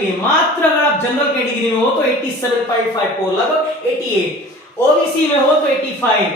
लिए। मात्र अगर आप जनरल कैटेगरी में हो तो 87.54 लगभग 88, ओबीसी में हो तो 85,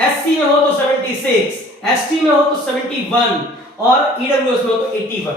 एससी में हो तो 76, एसटी में हो तो 71 और ईडब्ल्यूएस में हो तो 81।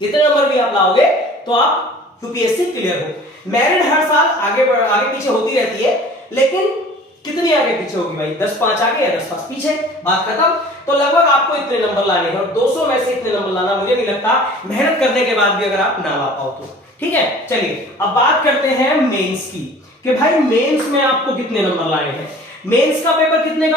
इतने नंबर भी आप लाओगे तो आप यूपीएससी क्लियर हो। मेरिट हर साल आगे पीछे होती रहती है, लेकिन कितनी आगे पीछे होगी भाई, 10-5 आगे या 10-5 पीछे, बात खत्म। तो लगभग आपको इतने नंबर लाने हैं और 200 में से इतने नंबर लाना मुझे नहीं लगता मेहनत करने के बाद भी अगर आप ना ला पाओ तो। ठीक है, चलिए अब बात करते हैं मेंस की कि भाई मेंस में आपको कितने नंबर लाने हैं। मेंस का पेपर कितने का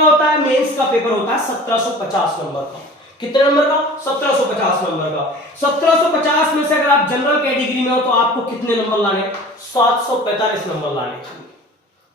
होता है? मेंस का पेपर होता है 1750 नंबर का। कितने नंबर का? 1750 नंबर का। 1750 में से अगर आप जनरल कैटेगरी में हो तो आपको कितने नंबर लाने? 745 नंबर लाने।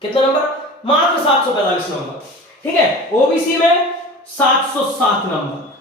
कितने नंबर? मात्र 745 नंबर। ठीक है, ओबीसी में 707 नंबर।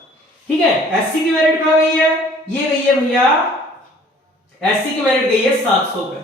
ठीक है, एससी की मेरिट कहां गई है? ये गई है भैया, एससी की मेरिट गई है 700 पे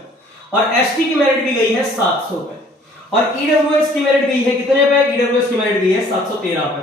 और एसटी की मेरिट भी गई है 700 पे और ईडब्ल्यूएस की मेरिट गई है कितने पे? ईडब्ल्यूएस की मेरिट गई है 713 पे,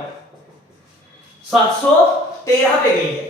713 पे गई है।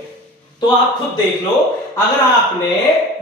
तो आप खुद देख लो, अगर आपने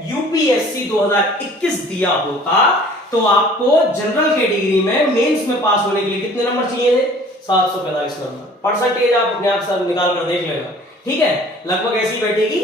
यूपीएससी 2021 दिया होता तो आपको जनरल कैटेगरी में मेंस में पास होने के लिए कितने नंबर चाहिए थे? 745 नंबर। परसेंटेज आप अपने आप से निकाल कर देख लेना। ठीक है, लगभग ऐसी बैठेगी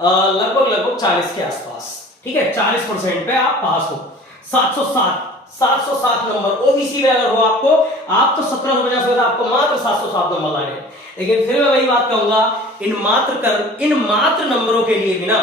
लगभग 40 के आसपास। ठीक है, 40% पे आप पास हो। 707 नंबर ओबीसी में अगर हो आपको, आप तो 1750 में आपको मात्र 707 नंबर लाने हैं। लेकिन फिर मैं वही बात कहूंगा, इन मात्र नंबरों के लिए भी ना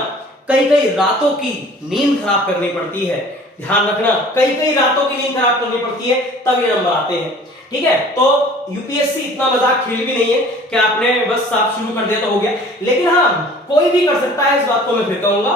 कई रातों की नींद खराब करनी पड़ती है। ध्यान रखना, कई रातों की नींद खराब करनी पड़ती है तब ये नंबर आते हैं। ठीक है, तो यूपीएससी इतना मजाक खेल भी नहीं है कि आपने बस आप शुरू कर दिया तो हो गया। लेकिन हाँ, कोई भी कर सकता है, इस बात को मैं फिर कहूंगा।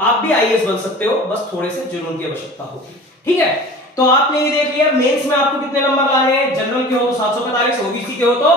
आप भी आईएएस बन सकते हो, बस थोड़े से जुनून की आवश्यकता होगी। ठीक है, तो आपने ये देख लिया मेंस में आपको कितने नंबर लाने हैं। जनरल के हो तो 745, ओबीसी के हो तो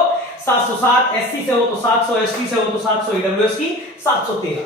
707, एससी से हो तो 700, एसटी से हो तो 700, ईडब्ल्यूएस की 713।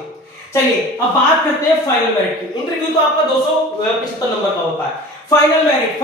चलिए अब बात करते हैं फाइनल मेरिट की। इंटरव्यू तो आपका 275 नंबर का होता है। फाइनल मेरिट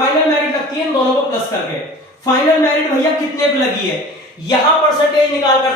लगती है दोनों को प्लस करके। फाइनल मेरिट भैया कितने पे लगी है? यहां परसेंटेज निकाल कर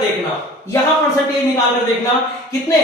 देखना, कितने?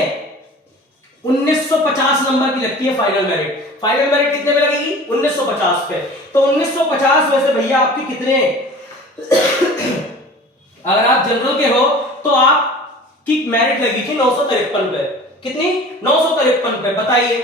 1950 नंबर की लगती है फाइनल मेरिट। फाइनल मेरिट कितने पे लगेगी? 1950 पे। तो 1950 में से भैया आपके कितने अगर आप जनरल के हो तो आपकी मेरिट लगी थी 953 पे। कितनी? 953 पे। बताइए,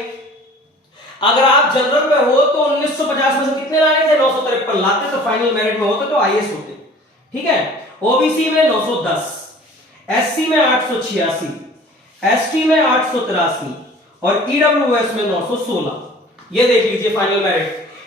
अगर आप जनरल में हो तो 1950 में से कितने लाए थे? 953 लाते तो फाइनल मेरिट में होते तो आईएएस होते। ठीक है, ओबीसी में 910, एससी में 886, एसटी में 883 और ईडब्ल्यूएस में 916। ये देख लीजिए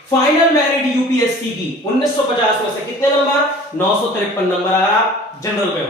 फाइनल मेरिट यूपीएससी की 1950 में से कितने नंबर? 953 नंबर अगर आप जनरल में हो।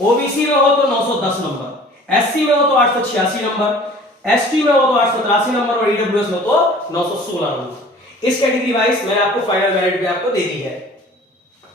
ओबीसी में हो तो 910 नंबर, एससी में हो तो 886 नंबर, एसटी में हो तो 883 नंबर और ईडब्ल्यूएस में तो 916 नंबर। इस कैटेगरी वाइज मैंने आपको फाइनल मेरिट भी आपको दे दी है।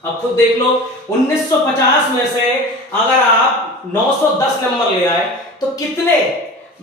अब खुद देख लो, 1950 में से अगर आप 910 नंबर ले आए तो कितने?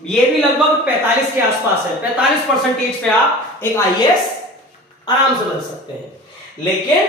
ये भी लगभग 45 के आसपास है। 45% पे आप एक आईएएस आराम से बन सकते हैं, लेकिन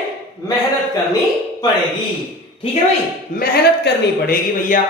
मेहनत करनी पड़ेगी। ठीक है भाई, मेहनत करनी पड़ेगी भैया।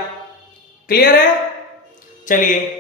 क्लियर है? चलिए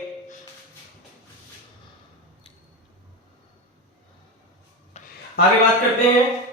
आगे बात करते हैं।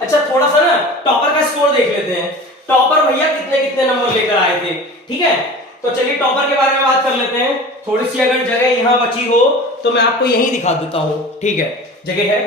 अच्छा, थोड़ा सा ना टॉपर का स्कोर देख लेते हैं। टॉपर भैया कितने नंबर लेकर आए थे। ठीक है, तो चलिए टॉपर के बारे में बात कर लेते हैं। थोड़ी सी अगर जगह यहां बची हो तो मैं आपको यहीं दिखा देता हूं। ठीक है, जगह है।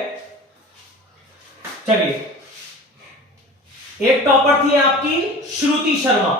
चलिए, एक टॉपर थी आपकी श्रुति शर्मा।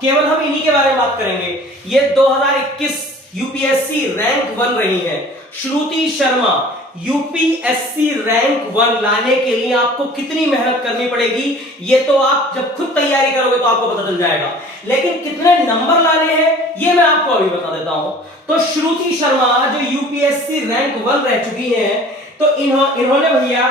केवल हम इन्हीं के बारे में बात करेंगे। ये 2021 यूपीएससी रैंक 1 रही है। श्रुति शर्मा यूपीएससी रैंक 1 लाने के लिए आपको कितनी मेहनत करनी पड़ेगी, ये तो आप जब खुद तैयारी करोगे तो आपको पता चल जाएगा। लेकिन कितने नंबर लाने हैं ये मैं आपको अभी बता देता हूं। तो श्रुति शर्मा जो यूपीएससी रैंक 1 रह चुकी हैं, तो इन्होंने भैया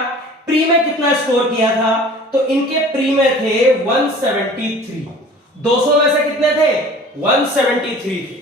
प्री में कितना स्कोर किया था, तो इनके प्री में थे 173। 200 में से कितने थे? 173 थे,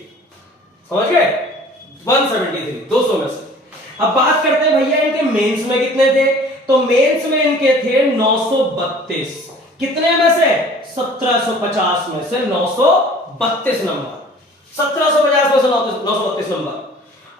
समझ गए? 173 200 में से। अब बात करते हैं भैया इनके मेंस में कितने थे, तो मेंस में इनके थे 932। कितने में से? 1750 में से 932 नंबर, 1750 में से 932 नंबर।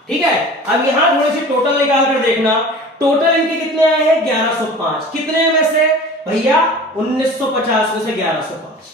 ठीक है, अब यहां थोड़ी सी टोटल निकाल कर देखना, टोटल इनके कितने आए हैं? 1105। कितने में से भैया? 1950 में से 1105।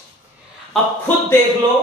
अब खुद देख लो,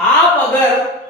आप अगर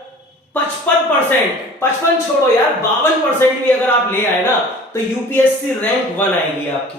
55% छोड़ो यार, 52% भी अगर आप ले आए ना, तो यूपीएससी रैंक 1 आएगी आपकी।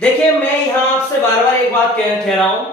देखिए मैं यहां आपसे बार बार एक बात कह रहा हूं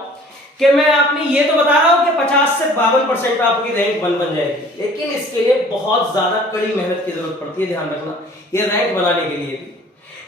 कि मैं अपनी ये तो बता रहा हूं कि 50 से 52% आपकी रैंक 1 बन जाएगी, लेकिन इसके लिए बहुत ज्यादा कड़ी मेहनत की जरूरत पड़ती है, ध्यान रखना, ये रैंक बनाने के लिए भी।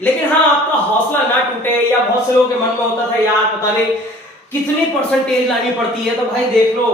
लेकिन हाँ, आपका हौसला ना टूटे, या बहुत से लोगों के मन में होता था यार पता नहीं कितनी परसेंटेज लानी पड़ती है, तो भाई देख लो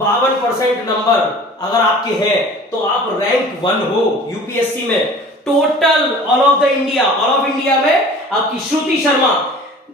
52% नंबर अगर आपके हैं तो आप रैंक 1 हो यूपीएससी में। टोटल ऑल ऑफ इंडिया में आपकी श्रुति शर्मा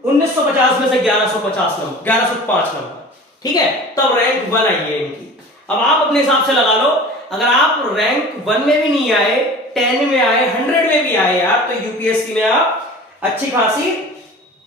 1950 में से 1105 नंबर, ठीक है, तब रैंक 1 आई है इनकी। अब आप अपने हिसाब से लगा लो, अगर आप रैंक 1 में भी नहीं आए, 10 में आए, 100 में भी आए यार, तो यूपीएससी में आप अच्छी खासी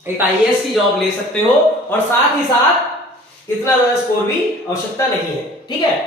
एक आईएएस की जॉब ले सकते हो, और साथ ही साथ इतना ज्यादा स्कोर भी आवश्यकता नहीं है। ठीक है,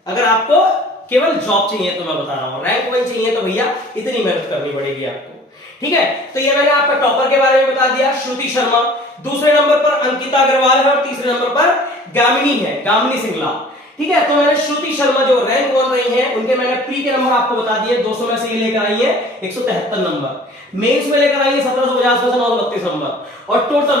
अगर आपको केवल जॉब चाहिए तो मैं बता रहा हूं, रैंक 1 चाहिए तो भैया इतनी मेहनत करनी पड़ेगी आपको। ठीक है, तो ये मैंने आपका टॉपर के बारे में बता दिया, श्रुति शर्मा। दूसरे नंबर पर अंकिता अग्रवाल है, और तीसरे नंबर पर गामिनी सिंगला। ठीक है, तो मैंने श्रुति शर्मा जो रैंक 1 रही हैं, उनके मैंने प्री के नंबर आपको बता दिए। 200 में से ये लेकर आई है 173 नंबर, मेंस में लेकर आई है 1750 में से 932 नंबर, और टोटल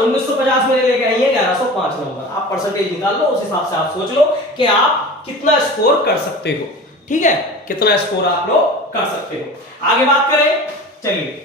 1950 में लेकर आई है 1105 नंबर। आप परसेंटेज निकाल लो, उस हिसाब से आप सोच लो कि आप कितना स्कोर कर सकते हो। ठीक है, कितना स्कोर आप लोग कर सकते हो। आगे बात करें, चलिए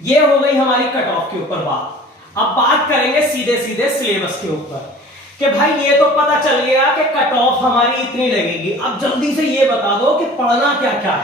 ये हो गई हमारी कट ऑफ के ऊपर बात। अब बात करेंगे सीधे सिलेबस के ऊपर कि भाई ये तो पता चल गया कि कट ऑफ हमारी इतनी लगेगी, अब जल्दी से ये बता दो कि पढ़ना क्या क्या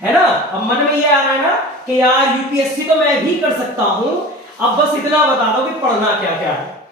है ना? अब मन में ये आ रहा है ना कि यार यूपीएससी तो मैं भी कर सकता हूं, अब बस इतना बता दो कि पढ़ना क्या क्या है।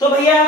तो भैया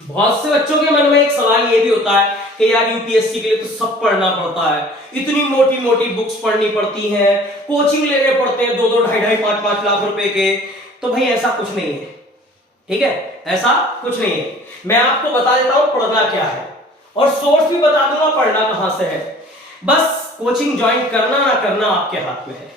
बहुत से बच्चों के मन में एक सवाल ये भी होता है कि यार यूपीएससी के लिए तो सब पढ़ना पड़ता है, इतनी मोटी मोटी बुक्स पढ़नी पड़ती हैं, कोचिंग लेने पड़ते हैं 2-2, 2.5, 5-5 लाख रुपए के। तो भाई ऐसा कुछ नहीं है, ठीक है, ऐसा कुछ नहीं है। मैं आपको बता देता हूं पढ़ना क्या है, और सोर्स भी बता दूंगा पढ़ना कहां से है। बस कोचिंग ज्वाइन करना ना करना आपके हाथ में है।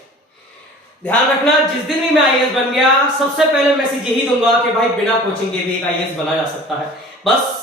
ध्यान रखना, जिस दिन भी मैं आईएएस बन गया, सबसे पहले मैसेज यही दूंगा कि भाई बिना कोचिंग के भी एक आईएएस बना जा सकता है, बस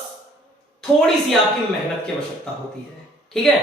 थोड़ी सी आपकी मेहनत की आवश्यकता होती है। ठीक है,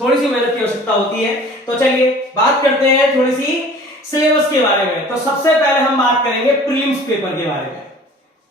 थोड़ी सी मेहनत की आवश्यकता होती है। तो चलिए बात करते हैं थोड़ी सी सिलेबस के बारे में। तो सबसे पहले हम बात करेंगे प्रीलिम्स पेपर के बारे में,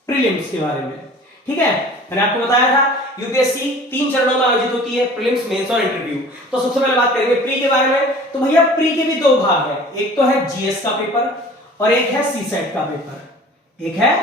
प्रीलिम्स के बारे में। ठीक है, मैंने आपको बताया था यूपीएससी 3 चरणों में आयोजित होती है, प्रीलिम्स, मेंस और इंटरव्यू। तो सबसे पहले बात करेंगे प्री के बारे में। तो भैया प्री के भी 2 भाग है, एक तो है जीएस का पेपर और एक है सीसेट का पेपर, एक है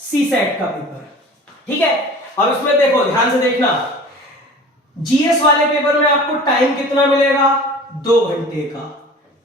सीसेट का पेपर। ठीक है, अब इसमें देखो, ध्यान से देखना, जीएस वाले पेपर में आपको टाइम कितना मिलेगा? 2 घंटे का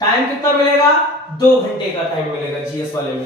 टाइम। कितना मिलेगा? 2 घंटे का टाइम मिलेगा जीएस वाले में।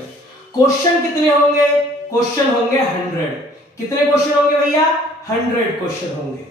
क्वेश्चन कितने होंगे? क्वेश्चन होंगे 100। कितने क्वेश्चन होंगे भैया? 100 क्वेश्चन होंगे।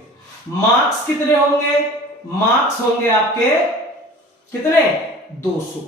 मार्क्स कितने होंगे? मार्क्स होंगे आपके कितने? 200।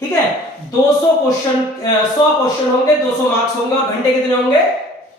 ठीक है, 200 क्वेश्चन, 100 क्वेश्चन होंगे, 200 मार्क्स होंगे, और घंटे कितने होंगे?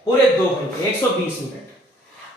पूरे 2 घंटे, 120 मिनट।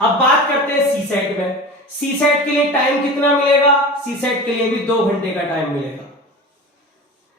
अब बात करते हैं सीसेट में। सीसेट के लिए टाइम कितना मिलेगा? सीसेट के लिए भी 2 घंटे का टाइम मिलेगा।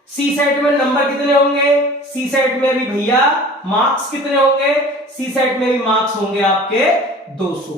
सीसेट में नंबर कितने होंगे? सीसेट में भी भैया मार्क्स कितने होंगे? सीसेट में भी मार्क्स होंगे आपके 200।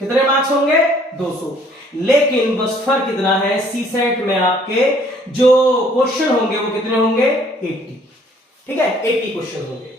कितने मार्क्स होंगे? 200। लेकिन बस फर्क कितना है, सीसेट में आपके जो क्वेश्चन होंगे वो कितने होंगे? 80। ठीक है, 80 क्वेश्चन होंगे।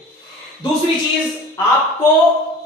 दूसरी चीज आपको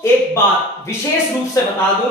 एक बात विशेष रूप से बता दूं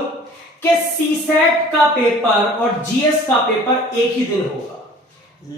कि सीसेट का पेपर और जीएस का पेपर एक ही दिन होगा,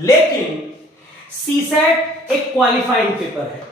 लेकिन सीसेट एक क्वालिफाइंग पेपर है,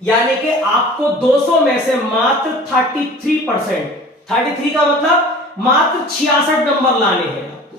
यानी कि आपको 200 में से मात्र 33%, 33 का मतलब मात्र 66 नंबर लाने हैं आपको।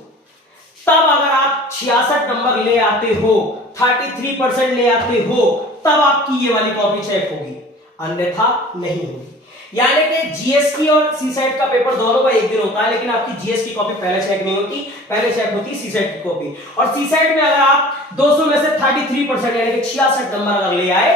तब अगर आप 66 नंबर ले आते हो, 33% ले आते हो, तब आपकी ये वाली कॉपी चेक होगी, अन्यथा नहीं होगी। यानी कि जीएस की और सीसेट का पेपर दोनों का एक दिन होता है, लेकिन आपकी जीएस की कॉपी पहले चेक नहीं होती, पहले चेक होती सीसेट की कॉपी। और सीसेट में अगर आप 200 में से 33% यानी कि 66 नंबर अगर ले आए,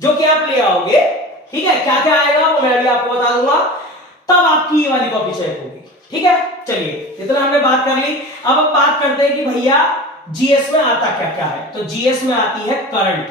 जो कि आप ले आओगे, ठीक है, क्या क्या आएगा वो मैं अभी आपको बता दूंगा, तब आपकी ये वाली कॉपी चेक होगी। ठीक है, चलिए इतना हमने बात कर ली। अब हम बात करते हैं कि भैया जीएस में आता क्या क्या है। तो जीएस में आती है करंट।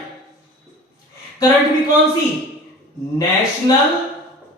करंट भी कौन सी? नेशनल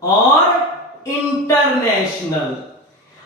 और इंटरनेशनल,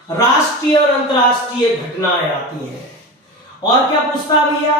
राष्ट्रीय और अंतरराष्ट्रीय घटनाएं आती हैं। और क्या पूछता है भैया?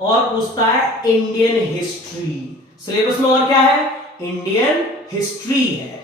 और पूछता है इंडियन हिस्ट्री। सिलेबस में और क्या है? इंडियन हिस्ट्री है।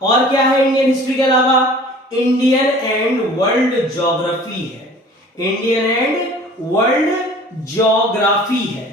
और क्या है इंडियन हिस्ट्री के अलावा? इंडियन एंड वर्ल्ड ज्योग्राफी है। इंडियन एंड वर्ल्ड ज्योग्राफी है।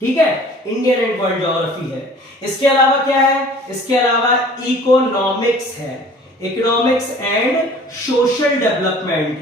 ठीक है, इंडियन एंड वर्ल्ड ज्योग्राफी है। इसके अलावा क्या है? इसके अलावा इकोनॉमिक्स है, economics and social development,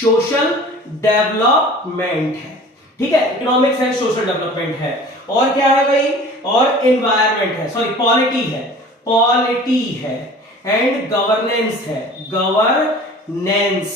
social development है। ठीक है, इकोनॉमिक्स एंड सोशल डेवलपमेंट है। और क्या है भाई? और एनवायरमेंट है, सॉरी पॉलिटी है, पॉलिटी है एंड गवर्नेंस है, गवर्नेंस।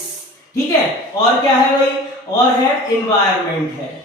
ठीक है, और क्या है भाई? और है एनवायरमेंट है,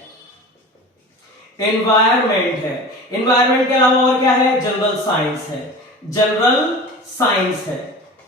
एनवायरमेंट है। एनवायरमेंट के अलावा और क्या है? जनरल साइंस है, जनरल साइंस है।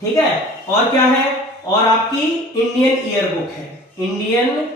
ठीक है, और क्या है? और आपकी इंडियन ईयर बुक है, इंडियन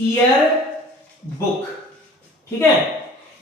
ईयर बुक। ठीक है,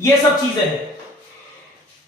ये सब चीजें हैं।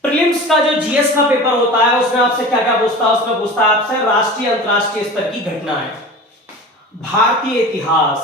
प्रीलिम्स का जो जीएस का पेपर होता है उसमें आपसे क्या क्या पूछता है? उसमें पूछता है आपसे राष्ट्रीय अंतरराष्ट्रीय स्तर की घटनाएं, भारतीय इतिहास,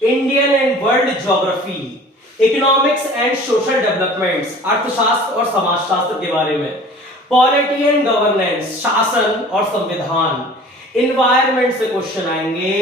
Indian and world geography, economics and social developments, अर्थशास्त्र और समाजशास्त्र के बारे में, पॉलिटी एंड गवर्नेंस, शासन और संविधान, एनवायरमेंट से क्वेश्चन आएंगे,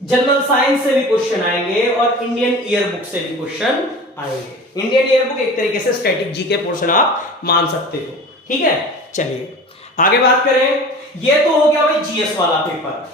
जनरल साइंस से भी क्वेश्चन आएंगे और इंडियन ईयर बुक से भी क्वेश्चन आएंगे। इंडियन ईयर बुक एक तरीके से स्टैटिक जीके पोर्शन आप मान सकते हो। ठीक है, चलिए आगे बात करें। ये तो हो गया भाई जीएस वाला पेपर।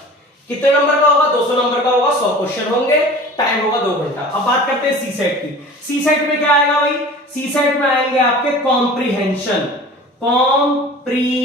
कितने नंबर का होगा? 200 नंबर का होगा, 100 क्वेश्चन होंगे, टाइम होगा 2 घंटा। अब बात करते हैं सीसेट की। सीसेट में क्या आएगा भाई? सीसेट में आएंगे आपके कॉम्प्रीहेंशन, कॉम्प्रीहेंशन,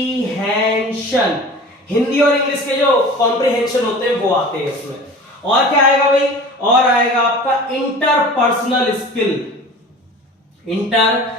हिंदी और इंग्लिश के जो कॉम्प्रीहेंशन होते हैं वो आते हैं इसमें। और क्या आएगा भाई? और आएगा आपका interpersonal skill, interpersonal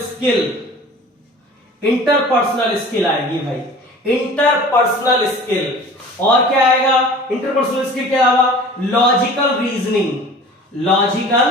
skill, interpersonal skill आएगी भाई, इंटरपर्सनल स्किल। और क्या आएगा इंटरपर्सनल स्किल के अलावा? लॉजिकल रीजनिंग, लॉजिकल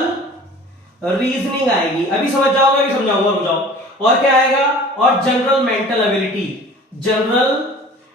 रीजनिंग आएगी। अभी समझ जाओगे, अभी समझाऊंगा, रुक जाओ। और क्या आएगा? और general mental ability, general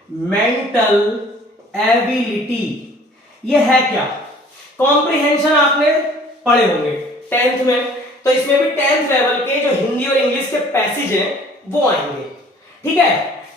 mental ability. ये है क्या? कॉम्प्रिहेंशन आपने पढ़े होंगे 10th में, तो इसमें भी 10th लेवल के जो हिंदी और इंग्लिश के पैसेज हैं वो आएंगे। ठीक है,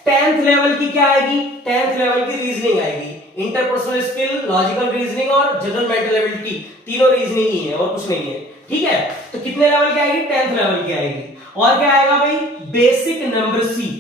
10th लेवल की क्या आएगी? 10th लेवल की रीजनिंग आएगी, इंटरपर्सनल स्किल, लॉजिकल रीजनिंग और जनरल मेंटल एबिलिटी, तीनों रीजनिंग ही है और कुछ नहीं है। ठीक है, तो कितने लेवल की आएगी? 10th लेवल की आएगी। और क्या आएगा भाई? Basic numeracy,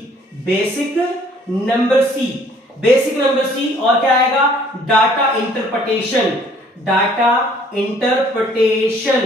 basic numeracy, basic numeracy. और क्या आएगा? Data interpretation, data interpretation,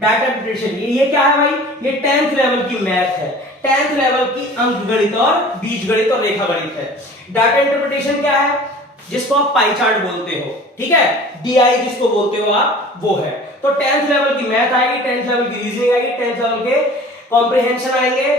data interpretation. ये क्या है भाई? ये 10th लेवल की मैथ है, 10th लेवल की अंक गणित और बीज गणित और रेखा गणित है। डाटा इंटरप्रिटेशन क्या है? जिसको आप पाई चार्ट बोलते हो। ठीक है, डीआई जिसको बोलते हो आप, वो है। तो 10th लेवल की मैथ आएगी, 10th लेवल की रीजनिंग आएगी, 10th लेवल के कॉम्प्रिहेंशन आएंगे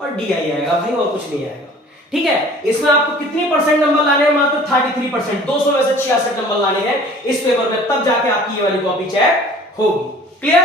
और डीआई आएगा भाई, और कुछ नहीं आएगा। ठीक है, इसमें आपको कितनी परसेंट नंबर लाने हैं? मात्र 33%, 200 में से 66 नंबर लाने हैं इस पेपर में, तब जाके आपकी ये वाली कॉपी चेक होगी। क्लियर?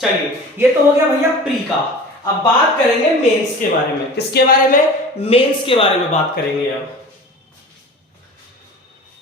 चलिए, ये तो हो गया भैया प्री का। अब बात करेंगे मेंस के बारे में। किसके बारे में? मेंस के बारे में बात करेंगे अब।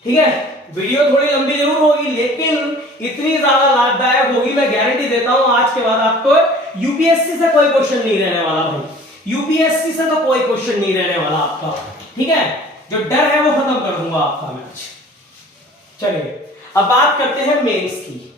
ठीक है, वीडियो थोड़ी लंबी जरूर होगी, लेकिन इतनी ज्यादा लाभदायक होगी, मैं गारंटी देता हूं। आज के बाद आपको यूपीएससी से कोई क्वेश्चन नहीं रहने वाला भाई, यूपीएससी से तो कोई क्वेश्चन नहीं रहने वाला आपका। ठीक है, जो डर है वो खत्म कर दूंगा आपका मैं आज। चलिए अब बात करते हैं मेंस की,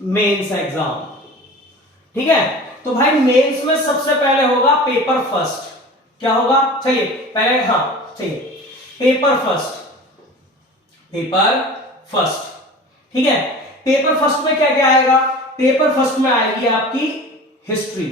मेंस एग्जाम। ठीक है, तो भाई मेंस में सबसे पहले होगा पेपर फर्स्ट। क्या होगा? चलिए पहले, हाँ चलिए, पेपर फर्स्ट, पेपर फर्स्ट। ठीक है। पेपर फर्स्ट में क्या क्या आएगा? पेपर फर्स्ट में आएगी आपकी हिस्ट्री।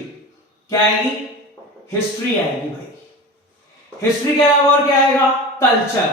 क्या आएगी? हिस्ट्री आएगी भाई। हिस्ट्री के अलावा और क्या आएगा? Culture,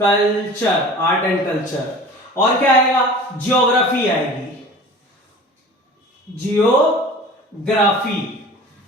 culture, art and culture. और क्या आएगा? जियोग्राफी आएगी, जियोग्राफी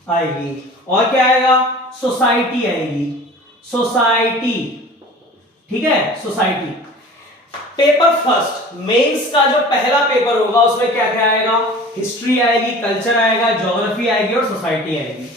आएगी। और क्या आएगा? सोसाइटी आएगी, सोसाइटी। ठीक है, सोसाइटी। पेपर फर्स्ट मेंस का जो पहला पेपर होगा उसमें क्या क्या आएगा? हिस्ट्री आएगी, कल्चर आएगा, ज्योग्राफी आएगी और सोसाइटी आएगी।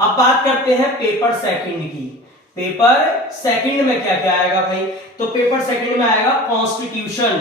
अब बात करते हैं पेपर सेकंड की। पेपर सेकंड में क्या क्या आएगा भाई? तो पेपर सेकंड में आएगा कॉन्स्टिट्यूशन,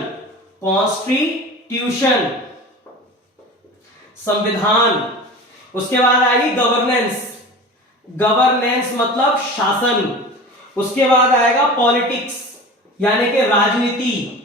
कॉन्स्टिट्यूशन, संविधान। उसके बाद आएगी गवर्नेंस, गवर्नेंस मतलब शासन। उसके बाद आएगा पॉलिटिक्स यानी कि राजनीति।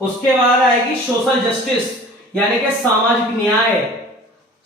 उसके बाद आएगी सोशल जस्टिस यानी कि सामाजिक न्याय,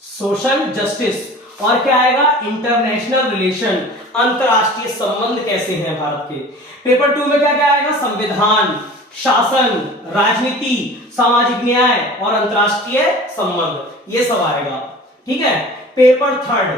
सोशल जस्टिस। और क्या आएगा? इंटरनेशनल रिलेशन, अंतरराष्ट्रीय संबंध कैसे हैं भारत के। पेपर 2 में क्या क्या आएगा? संविधान, शासन, राजनीति, सामाजिक न्याय और अंतरराष्ट्रीय संबंध, ये सब आएगा। ठीक है। पेपर थर्ड,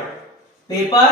पेपर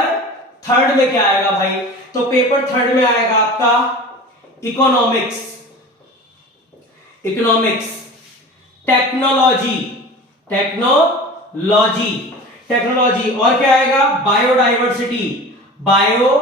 थर्ड में क्या आएगा भाई? तो पेपर थर्ड में आएगा आपका economics, economics, technology, technology, technology. और क्या आएगा? Biodiversity, biodiversity.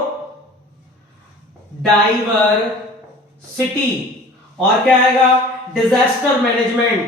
और क्या आएगा? Disaster management,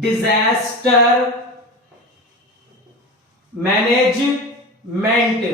disaster management,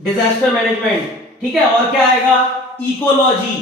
disaster management. ठीक है। और क्या आएगा? Ecology,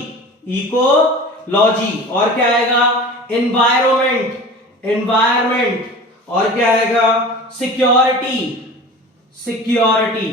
ecology. और क्या आएगा? Environment, environment. और क्या आएगा? Security, security.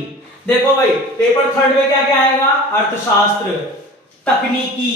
देखो भाई पेपर थर्ड में क्या क्या आएगा? अर्थशास्त्र, तकनीकी,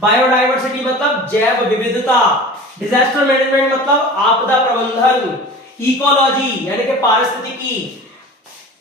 बायोडाइवर्सिटी मतलब जैव विविधता, डिजास्टर मैनेजमेंट मतलब आपदा प्रबंधन, इकोलॉजी यानी कि पारिस्थितिकी,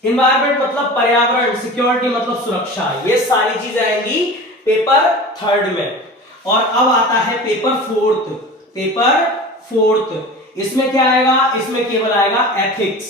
एनवायरमेंट मतलब पर्यावरण, सिक्योरिटी मतलब सुरक्षा। ये सारी चीजें आएंगी पेपर थर्ड में। और अब आता है पेपर फोर्थ, पेपर फोर्थ। इसमें क्या आएगा? इसमें केवल आएगा एथिक्स,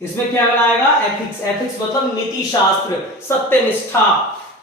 इसमें क्या आएगा? एथिक्स, एथिक्स मतलब नीति शास्त्र, सत्यनिष्ठा।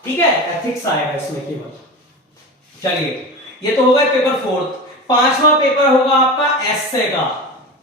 ठीक है, एथिक्स आएगा इसमें केवल। चलिए ये तो होगा पेपर फोर्थ। पांचवा पेपर होगा आपका एस्से का।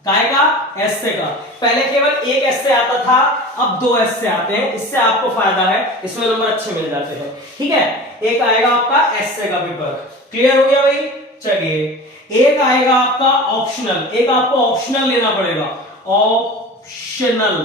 काय का? एस्से का। पहले केवल एक एस्से आता था, अब 2 एस्से आते हैं। इससे आपको फायदा है, इसमें नंबर अच्छे मिल जाते हैं। ठीक है। एक आएगा आपका एस्से का पेपर। क्लियर हो गया भाई? चलिए एक आएगा आपका ऑप्शनल, एक आपको ऑप्शनल लेना पड़ेगा। ऑप्शनल,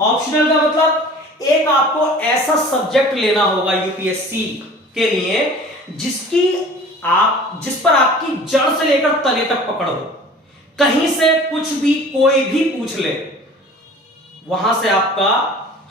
ऑप्शनल का मतलब एक आपको ऐसा सब्जेक्ट लेना होगा यूपीएससी के लिए जिस पर आपकी जड़ से लेकर तले तक पकड़ हो। कहीं से कुछ भी कोई भी पूछ ले, वहां से आपका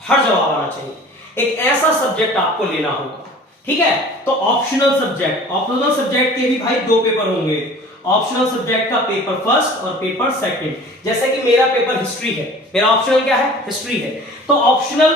हर जवाब आना चाहिए। एक ऐसा सब्जेक्ट आपको लेना होगा। ठीक है। तो ऑप्शनल सब्जेक्ट, ऑप्शनल सब्जेक्ट के भी भाई 2 पेपर होंगे। ऑप्शनल सब्जेक्ट का पेपर फर्स्ट और पेपर सेकंड। जैसे कि मेरा पेपर हिस्ट्री है, मेरा ऑप्शनल क्या है? हिस्ट्री है। तो ऑप्शनल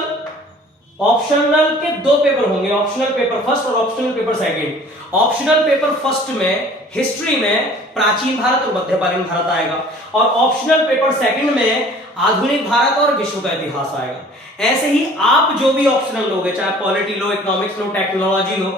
के 2 पेपर होंगे, ऑप्शनल पेपर फर्स्ट और optional paper second. Optional paper first में हिस्ट्री में प्राचीन भारत और मध्यकालीन भारत आएगा, और ऑप्शनल पेपर सेकंड में आधुनिक भारत और विश्व का इतिहास आएगा। ऐसे ही आप जो भी ऑप्शनल लोगे, चाहे पॉलिटी लो, इकोनॉमिक्स लो, टेक्नोलॉजी लो,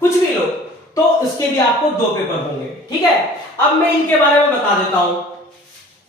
कुछ भी लो, तो इसके भी आपको 2 पेपर होंगे। ठीक है। अब मैं इनके बारे में बता देता हूं।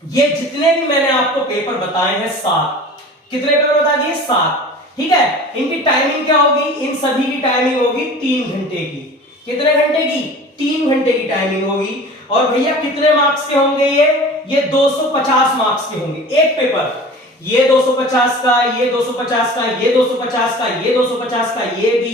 ये जितने भी मैंने आपको पेपर बताए हैं 7, कितने पेपर बता दिए? 7। ठीक है। इनकी टाइमिंग क्या होगी? इन सभी की टाइमिंग होगी 3 घंटे की। कितने घंटे की? 3 घंटे की टाइमिंग होगी। और भैया कितने मार्क्स के होंगे ये 250 मार्क्स के होंगे एक पेपर। ये 250 का, ये 250 का, ये 250 का, ये 250 का, ये भी।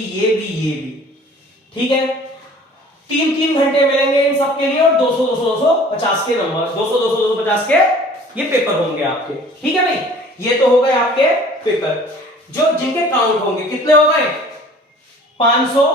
ठीक है। 3 घंटे मिलेंगे इन सबके लिए, और 250 के नंबर, 250 के ये पेपर होंगे आपके। ठीक है भाई। ये तो हो गए आपके पेपर जो जिनके काउंट होंगे। कितने हो गए? 500,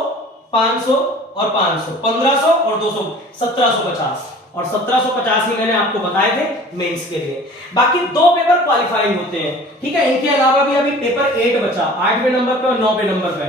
500 और 500, 1500 और 200, 1750। और 1750 ही मैंने आपको बताए थे मेंस के लिए। बाकी 2 पेपर क्वालिफाइंग होते हैं। ठीक है। इनके अलावा भी अभी पेपर 8 बचा, 8वें नंबर पे और 9वें नंबर पे।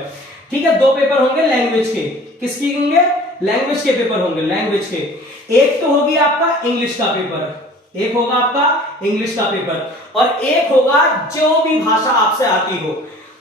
ठीक है। 2 पेपर होंगे लैंग्वेज के। किसकी होंगे? लैंग्वेज के पेपर होंगे, लैंग्वेज के। एक तो होगी आपका इंग्लिश का पेपर, एक होगा आपका इंग्लिश का पेपर, और एक होगा जो भी भाषा आपसे आती हो।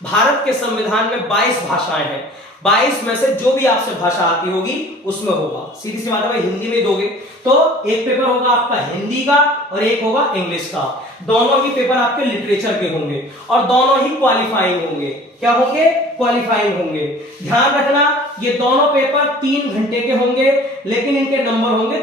भारत के संविधान में 22 भाषाएं हैं, 22 में से जो भी आपसे भाषा आती होगी उसमें होगा। सीधी सी बात है भाई, हिंदी में दोगे तो एक पेपर होगा आपका हिंदी का और एक होगा इंग्लिश का। दोनों ही पेपर आपके लिटरेचर के होंगे और दोनों ही क्वालिफाइंग होंगे। क्या होंगे? क्वालिफाइंग होंगे। ध्यान रखना, ये दोनों पेपर 3 घंटे के होंगे, लेकिन इनके नंबर होंगे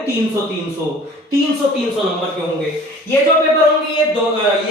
300 नंबर के होंगे। ये जो पेपर होंगे ये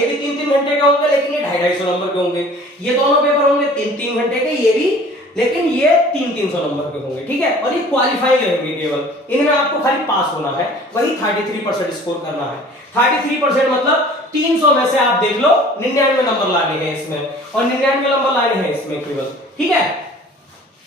भी 3 घंटे के होंगे, लेकिन ये 250 नंबर के होंगे। ये दोनों पेपर होंगे 3 घंटे के, ये भी, लेकिन ये 300 नंबर के होंगे। ठीक है, और ये क्वालिफाइंग रहेंगे केवल, इनमें आपको खाली पास होना है, वही 33% स्कोर करना है। 33% मतलब 300 में से आप देख लो 99 नंबर लाने हैं इसमें, और 99 नंबर लाने हैं इसमें केवल। ठीक है,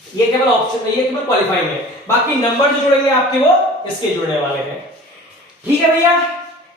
ये केवल ऑप्शन, ये केवल क्वालिफाइंग है, बाकी नंबर जो जुड़ेंगे आपके वो इसके जुड़ने वाले हैं। ठीक है भैया,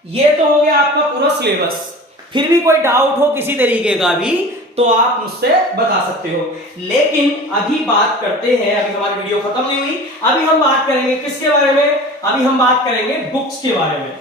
ये तो हो गया आपका पूरा सिलेबस। फिर भी कोई डाउट हो किसी तरीके का भी तो आप मुझसे बता सकते हो। लेकिन अभी बात करते हैं, अभी हमारी वीडियो खत्म नहीं हुई, अभी हम बात करेंगे किसके बारे में? अभी हम बात करेंगे बुक्स के बारे में।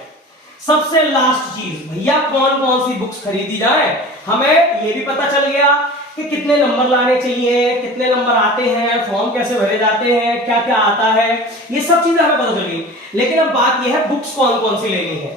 सबसे लास्ट चीज भैया, कौन कौन सी बुक्स खरीदी जाए। हमें ये भी पता चल गया कि कितने नंबर लाने चाहिए, कितने नंबर आते हैं, फॉर्म कैसे भरे जाते हैं, क्या क्या आता है, ये सब चीजें हमें पता चल गई। लेकिन अब बात यह है बुक्स कौन कौन सी लेनी है।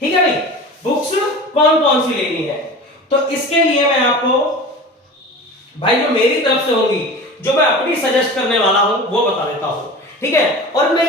ठीक है भाई, बुक्स कौन कौन सी लेनी है, तो इसके लिए मैं आपको भाई जो मेरी तरफ से होंगी, जो मैं अपनी सजेस्ट करने वाला हूं वो बता देता हूं। ठीक है, और मैं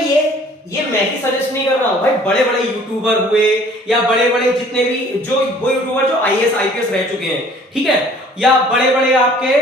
ये मैं ही सजेस्ट नहीं कर रहा हूं भाई, बड़े बड़े यूट्यूबर हुए या बड़े बड़े जितने भी वो यूट्यूबर जो आईएएस आईपीएस रह चुके हैं, ठीक है, या बड़े बड़े आपके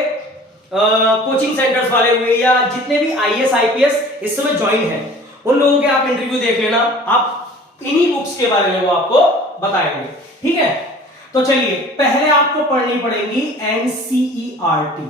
कोचिंग सेंटर्स वाले हुए, या जितने भी आईएएस आईपीएस इस समय ज्वाइन है, उन लोगों के आप इंटरव्यू देख लेना, आप इन्हीं बुक्स के बारे में वो आपको बताएंगे। ठीक है, तो चलिए पहले आपको पढ़नी पड़ेगी एनसीईआरटी।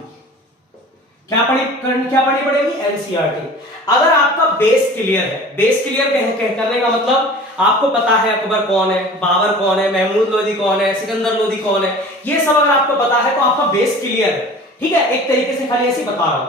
क्या पढ़नी पड़ेगी? एनसीईआरटी। अगर आपका बेस क्लियर है, बेस क्लियर करने का मतलब आपको पता है अकबर कौन है, बाबर कौन है, महमूद लोदी कौन है, सिकंदर लोदी कौन है, ये सब अगर आपको पता है तो आपका बेस क्लियर है। ठीक है, एक तरीके से खाली ऐसे बता रहा हूं,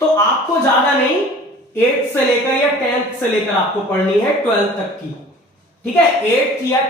तो आपको ज्यादा नहीं 8th से लेकर या 10th से लेकर आपको पढ़नी है 12th तक की। ठीक है, 8th या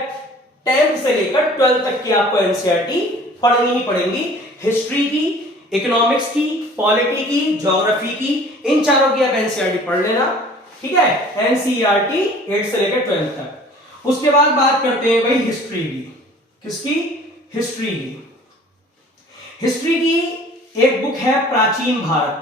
10th से लेकर 12th तक की आपको एनसीईआरटी पढ़नी ही पड़ेगी। हिस्ट्री की, इकोनॉमिक्स की, पॉलिटी की, ज्योग्राफी की, इन चारों की आप एनसीईआरटी पढ़ लेना। ठीक है, एनसीईआरटी 8 से लेकर 12th तक। उसके बाद बात करते हैं भाई हिस्ट्री की। किसकी? हिस्ट्री की। हिस्ट्री की एक बुक है प्राचीन भारत,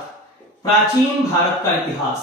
प्राचीन भारत का इतिहास।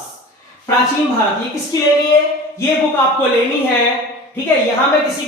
प्राचीन भारत, ये किसकी लेनी है? ये बुक आपको लेनी है। ठीक है, यहां मैं किसी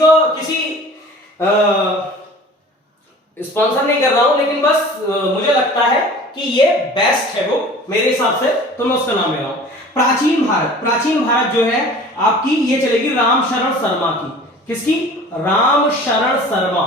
स्पॉन्सर नहीं कर रहा हूं, लेकिन बस मुझे लगता है कि ये बेस्ट है बुक मेरे हिसाब से, तो मैं उसका नाम ले रहा हूं प्राचीन भारत। प्राचीन भारत जो है आपकी, ये चलेगी राम शरण शर्मा की। किसकी? राम शरण शर्मा।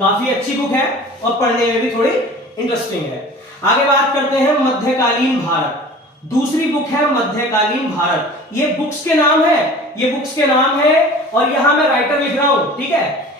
काफी अच्छी बुक है और पढ़ने में भी थोड़ी इंटरेस्टिंग है। आगे बात करते हैं मध्यकालीन भारत। दूसरी बुक है मध्यकालीन भारत। ये बुक्स के नाम है, ये बुक्स के नाम है, और यहां मैं राइटर लिख रहा हूं। ठीक है,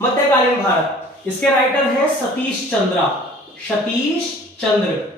मध्यकालीन भारत, इसके राइटर हैं सतीश चंद्रा, सतीश चंद्र।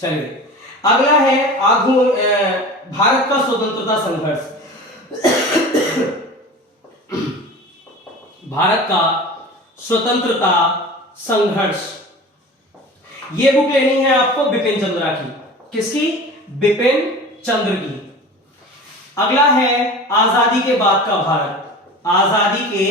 चलिए अगला है भारत का स्वतंत्रता संघर्ष। भारत का स्वतंत्रता संघर्ष, ये बुक लेनी है आपको बिपिन चंद्रा की। किसकी? बिपिन चंद्र की। अगला है आजादी के बाद का भारत, आजादी के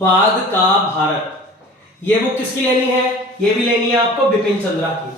बाद का भारत। ये बुक किसकी लेनी है? ये भी लेनी है आपको बिपिन चंद्रा की,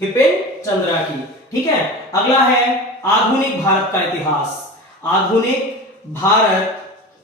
बिपिन चंद्रा की। ठीक है, अगला है आधुनिक भारत का इतिहास, आधुनिक भारत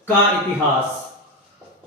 का इतिहास।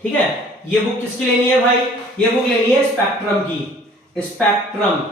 ठीक है, ये बुक किसकी लेनी है भाई? ये बुक लेनी है स्पेक्ट्रम की, स्पेक्ट्रम,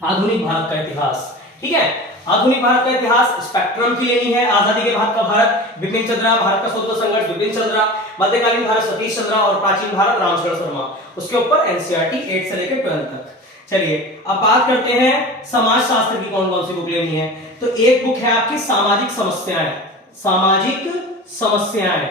आधुनिक भारत का इतिहास। ठीक है, आधुनिक भारत का इतिहास स्पेक्ट्रम की लेनी है। आजादी के बाद का भारत बिपिन चंद्रा, भारत का स्वतंत्रता संघर्ष बिपिन चंद्रा, मध्यकालीन भारत सतीश चंद्रा, और प्राचीन भारत रामशरण शर्मा। उसके ऊपर एनसीईआरटी 8 से लेकर 12 तक। चलिए अब बात करते हैं समाज शास्त्र की कौन कौन सी बुक लेनी है। तो एक बुक है आपकी सामाजिक समस्याएं, सामाजिक समस्याएं।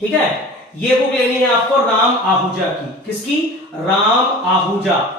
ठीक है, ये बुक लेनी है आपको राम आहूजा की। किसकी? राम आहूजा।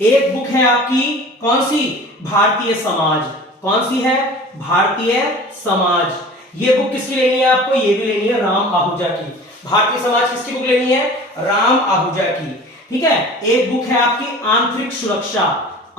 एक बुक है आपकी कौन सी? भारतीय समाज, कौन सी है? भारतीय समाज। ये बुक किसकी लेनी है आपको? ये भी लेनी है राम आहूजा की। भारतीय समाज किसकी बुक लेनी है? राम आहूजा की। ठीक है। एक बुक है आपकी आंतरिक सुरक्षा।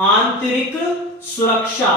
आंतरिक सुरक्षा,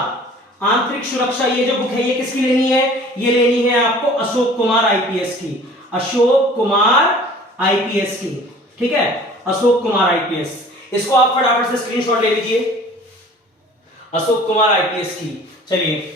आंतरिक सुरक्षा, ये जो बुक है ये किसकी लेनी है? ये लेनी है आपको अशोक कुमार आईपीएस की। अशोक कुमार आईपीएस की। ठीक है, अशोक कुमार आईपीएस। इसको आप फटाफट से स्क्रीनशॉट ले लीजिए, अशोक कुमार आईपीएस की। चलिए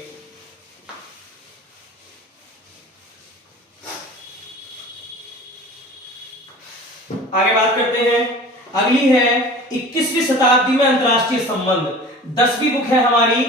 आगे बात करते हैं। अगली है 21वीं शताब्दी में अंतरराष्ट्रीय संबंध। 10वीं बुक है हमारी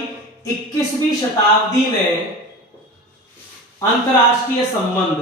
21वीं शताब्दी में अंतरराष्ट्रीय संबंध।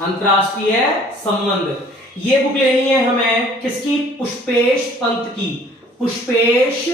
अंतरराष्ट्रीय संबंध, ये बुक लेनी है हमें किसकी? पुष्पेश पंत की। पुष्पेश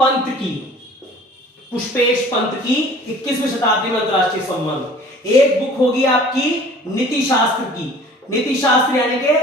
पंत की। पुष्पेश पंत की 21वीं शताब्दी में अंतरराष्ट्रीय संबंध। एक बुक होगी आपकी नीति शास्त्र की। नीति शास्त्र यानी कि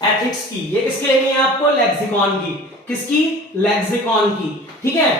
एथिक्स की। ये किसके लेनी है आपको? लेक्सिकॉन की। किसकी? लेक्सिकॉन की। ठीक है।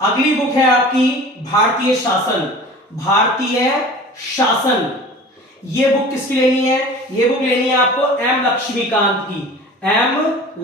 अगली बुक है आपकी भारतीय शासन। भारतीय शासन, ये बुक किसकी लेनी है? ये बुक लेनी है आपको एम लक्ष्मीकांत की। एम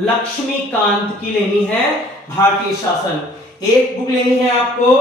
लक्ष्मीकांत की लेनी है भारतीय शासन। एक बुक लेनी है आपको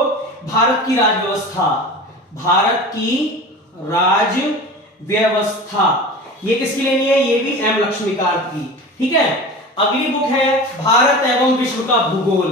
भारत की राजव्यवस्था। भारत की राज व्यवस्था, ये किसकी लेनी है? ये भी एम लक्ष्मीकांत की। ठीक है। अगली बुक है भारत एवं विश्व का भूगोल।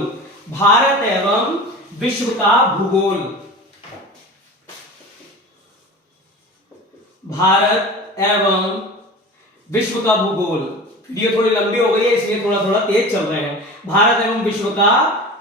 भारत एवं विश्व का भूगोल। भारत एवं विश्व का भूगोल। वीडियो थोड़ी लंबी हो गई है इसलिए थोड़ा थोड़ा तेज चल रहे हैं। भारत एवं विश्व का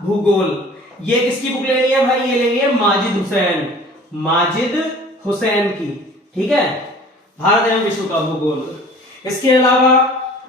भूगोल, ये किसकी बुक लेनी है भाई? ये लेनी है माजिद हुसैन। माजिद हुसैन की। ठीक है, भारत एवं विश्व का भूगोल। इसके अलावा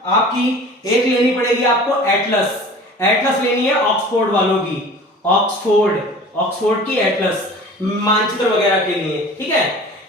आपकी एक लेनी पड़ेगी आपको एटलस। एटलस लेनी है ऑक्सफोर्ड वालों की। ऑक्सफोर्ड, ऑक्सफोर्ड की एटलस, मानचित्र वगैरह के लिए। ठीक है।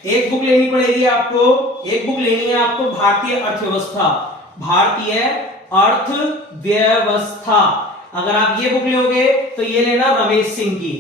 एक बुक लेनी पड़ेगी आपको, एक बुक लेनी है आपको भारतीय अर्थव्यवस्था। भारतीय अर्थव्यवस्था, अगर आप ये बुक लोगे तो ये लेना रमेश सिंह की।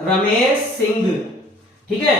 रमेश सिंह। ठीक है।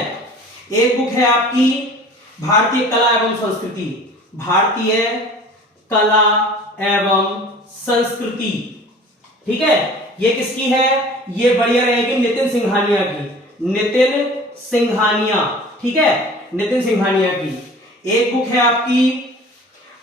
एक बुक है आपकी भारतीय कला एवं संस्कृति। भारतीय कला एवं संस्कृति। ठीक है, ये किसकी है? ये बढ़िया रहेगी नितिन सिंघानिया की। नितिन सिंघानिया। ठीक है, नितिन सिंघानिया की। एक बुक है आपकी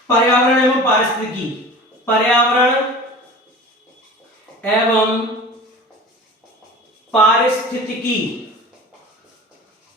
पर्यावरण एवं पारिस्थितिकी। पर्यावरण एवं पारिस्थितिकी,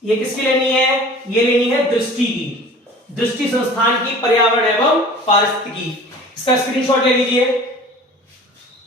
ये किसकी लेनी है? ये लेनी है दृष्टि की। दृष्टि संस्थान की पर्यावरण एवं पारिस्थितिकी। इसका स्क्रीनशॉट ले लीजिए।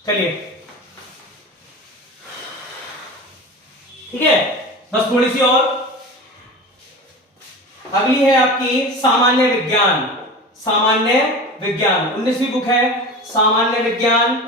चलिए, ठीक है, बस थोड़ी सी और। अगली है आपकी सामान्य विज्ञान। सामान्य विज्ञान 19वीं बुक है सामान्य विज्ञान।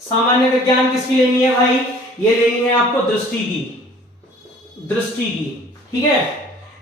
सामान्य विज्ञान किसकी लेनी है भाई? ये लेनी है आपको दृष्टि की। दृष्टि की। ठीक है।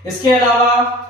इसके अलावा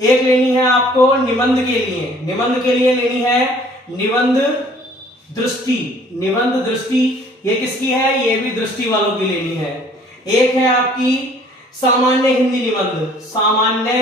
एक लेनी है आपको निबंध के लिए। निबंध के लिए लेनी है निबंध दृष्टि। निबंध दृष्टि, ये किसकी है? ये भी दृष्टि वालों की लेनी है। एक है आपकी सामान्य हिंदी निबंध। सामान्य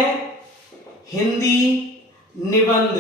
हिंदी निबंध,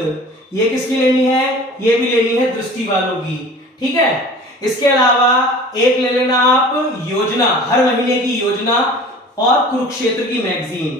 ये किसकी लेनी है? ये भी लेनी है दृष्टि वालों की। ठीक है। इसके अलावा एक ले लेना आप योजना, हर महीने की योजना और कुरुक्षेत्र की मैगजीन।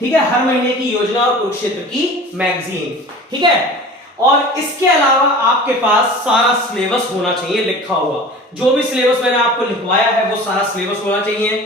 ठीक है, हर महीने की योजना और कुरुक्षेत्र की मैगजीन। ठीक है। और इसके अलावा आपके पास सारा सिलेबस होना चाहिए लिखा हुआ। जो भी सिलेबस मैंने आपको लिखवाया है वो सारा सिलेबस होना चाहिए।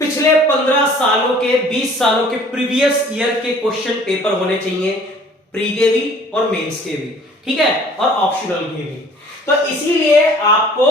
पिछले 15 सालों के, 20 सालों के प्रीवियस ईयर के क्वेश्चन पेपर होने चाहिए, प्री के भी और मेंस के भी। ठीक है, और ऑप्शनल के भी। तो इसीलिए आपको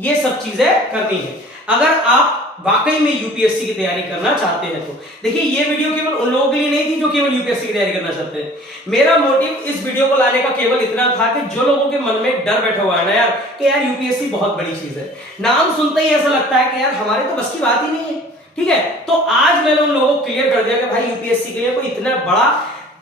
ये सब चीजें करनी है अगर आप वाकई में यूपीएससी की तैयारी करना चाहते हैं। तो देखिए, ये वीडियो केवल उन लोगों के लिए नहीं थी जो केवल यूपीएससी की तैयारी करना चाहते हैं। मेरा मोटिव इस वीडियो को लाने का केवल इतना था कि जो लोगों के मन में डर बैठा हुआ है ना यार कि यार यूपीएससी बहुत बड़ी चीज है, नाम सुनते ही ऐसा लगता है कि यार हमारे तो बस की बात ही नहीं है। ठीक है, तो आज मैंने उन लोगों को क्लियर कर दिया कि भाई यूपीएससी के लिए कोई इतना बड़ा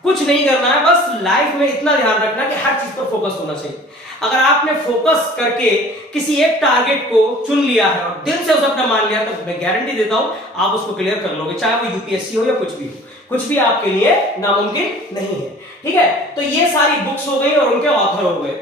कुछ नहीं करना है, बस लाइफ में इतना ध्यान रखना कि हर चीज पर फोकस होना चाहिए। अगर आपने फोकस करके किसी एक टारगेट को चुन लिया है और दिल से उसे अपना मान लिया, तो मैं गारंटी देता हूं आप उसको क्लियर कर लोगे, चाहे वो यूपीएससी हो या कुछ भी हो। कुछ भी आपके लिए नामुमकिन नहीं है, ठीक है। तो ये सारी बुक्स हो गई और उनके ऑथर हो गए।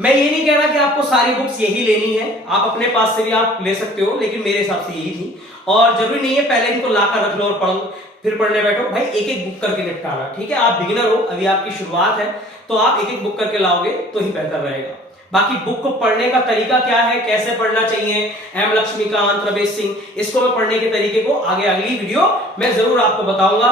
मैं ये नहीं कह रहा कि आपको सारी बुक्स यही लेनी है, आप अपने पास से भी आप ले सकते हो, लेकिन मेरे हिसाब से यही थी। और जरूरी नहीं है पहले इनको लाकर रख लो और पढ़ो फिर पढ़ने बैठो, भाई एक एक बुक करके निपटाना, ठीक है। आप बिगिनर हो, अभी आपकी शुरुआत है, तो आप एक एक बुक करके लाओगे तो ही बेहतर रहेगा। बाकी बुक को पढ़ने का तरीका क्या है, कैसे पढ़ना चाहिए, एम लक्ष्मीकांत, रमेश सिंह, इसको मैं पढ़ने के तरीके को आगे अगली वीडियो मैं जरूर आपको बताऊंगा।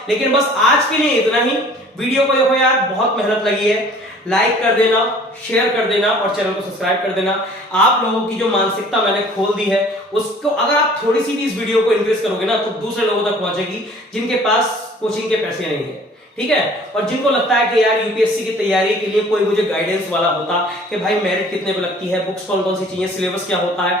लेकिन बस आज के लिए इतना ही। वीडियो को देखो यार, बहुत मेहनत लगी है, लाइक कर देना, शेयर कर देना और चैनल को सब्सक्राइब कर देना। आप लोगों की जो मानसिकता मैंने खोल दी है, उसको अगर आप थोड़ी सी भी इस वीडियो को इंक्रीज करोगे ना, तो दूसरे लोगों तक पहुंचेगी जिनके पास कोचिंग के पैसे नहीं है, ठीक है। और जिनको लगता है कि यार यूपीएससी की तैयारी के लिए कोई मुझे गाइडेंस वाला होता कि भाई मेरिट कितने पे लगती है, बुक्स कौन कौन सी चाहिए, सिलेबस क्या होता है,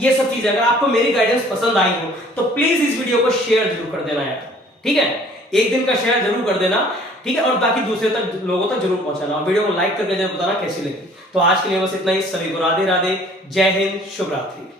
ये सब चीजें अगर आपको मेरी गाइडेंस पसंद आई हो तो प्लीज इस वीडियो को शेयर जरूर कर देना यार, ठीक है। एक दिन का शेयर जरूर कर देना, ठीक है। और बाकी दूसरे तक लोगों तक जरूर पहुंचाना और वीडियो को लाइक करके जरूर बताना कैसी लगी। तो आज के लिए बस इतना ही। सभी को राधे राधे, जय हिंद, शुभ रात्रि।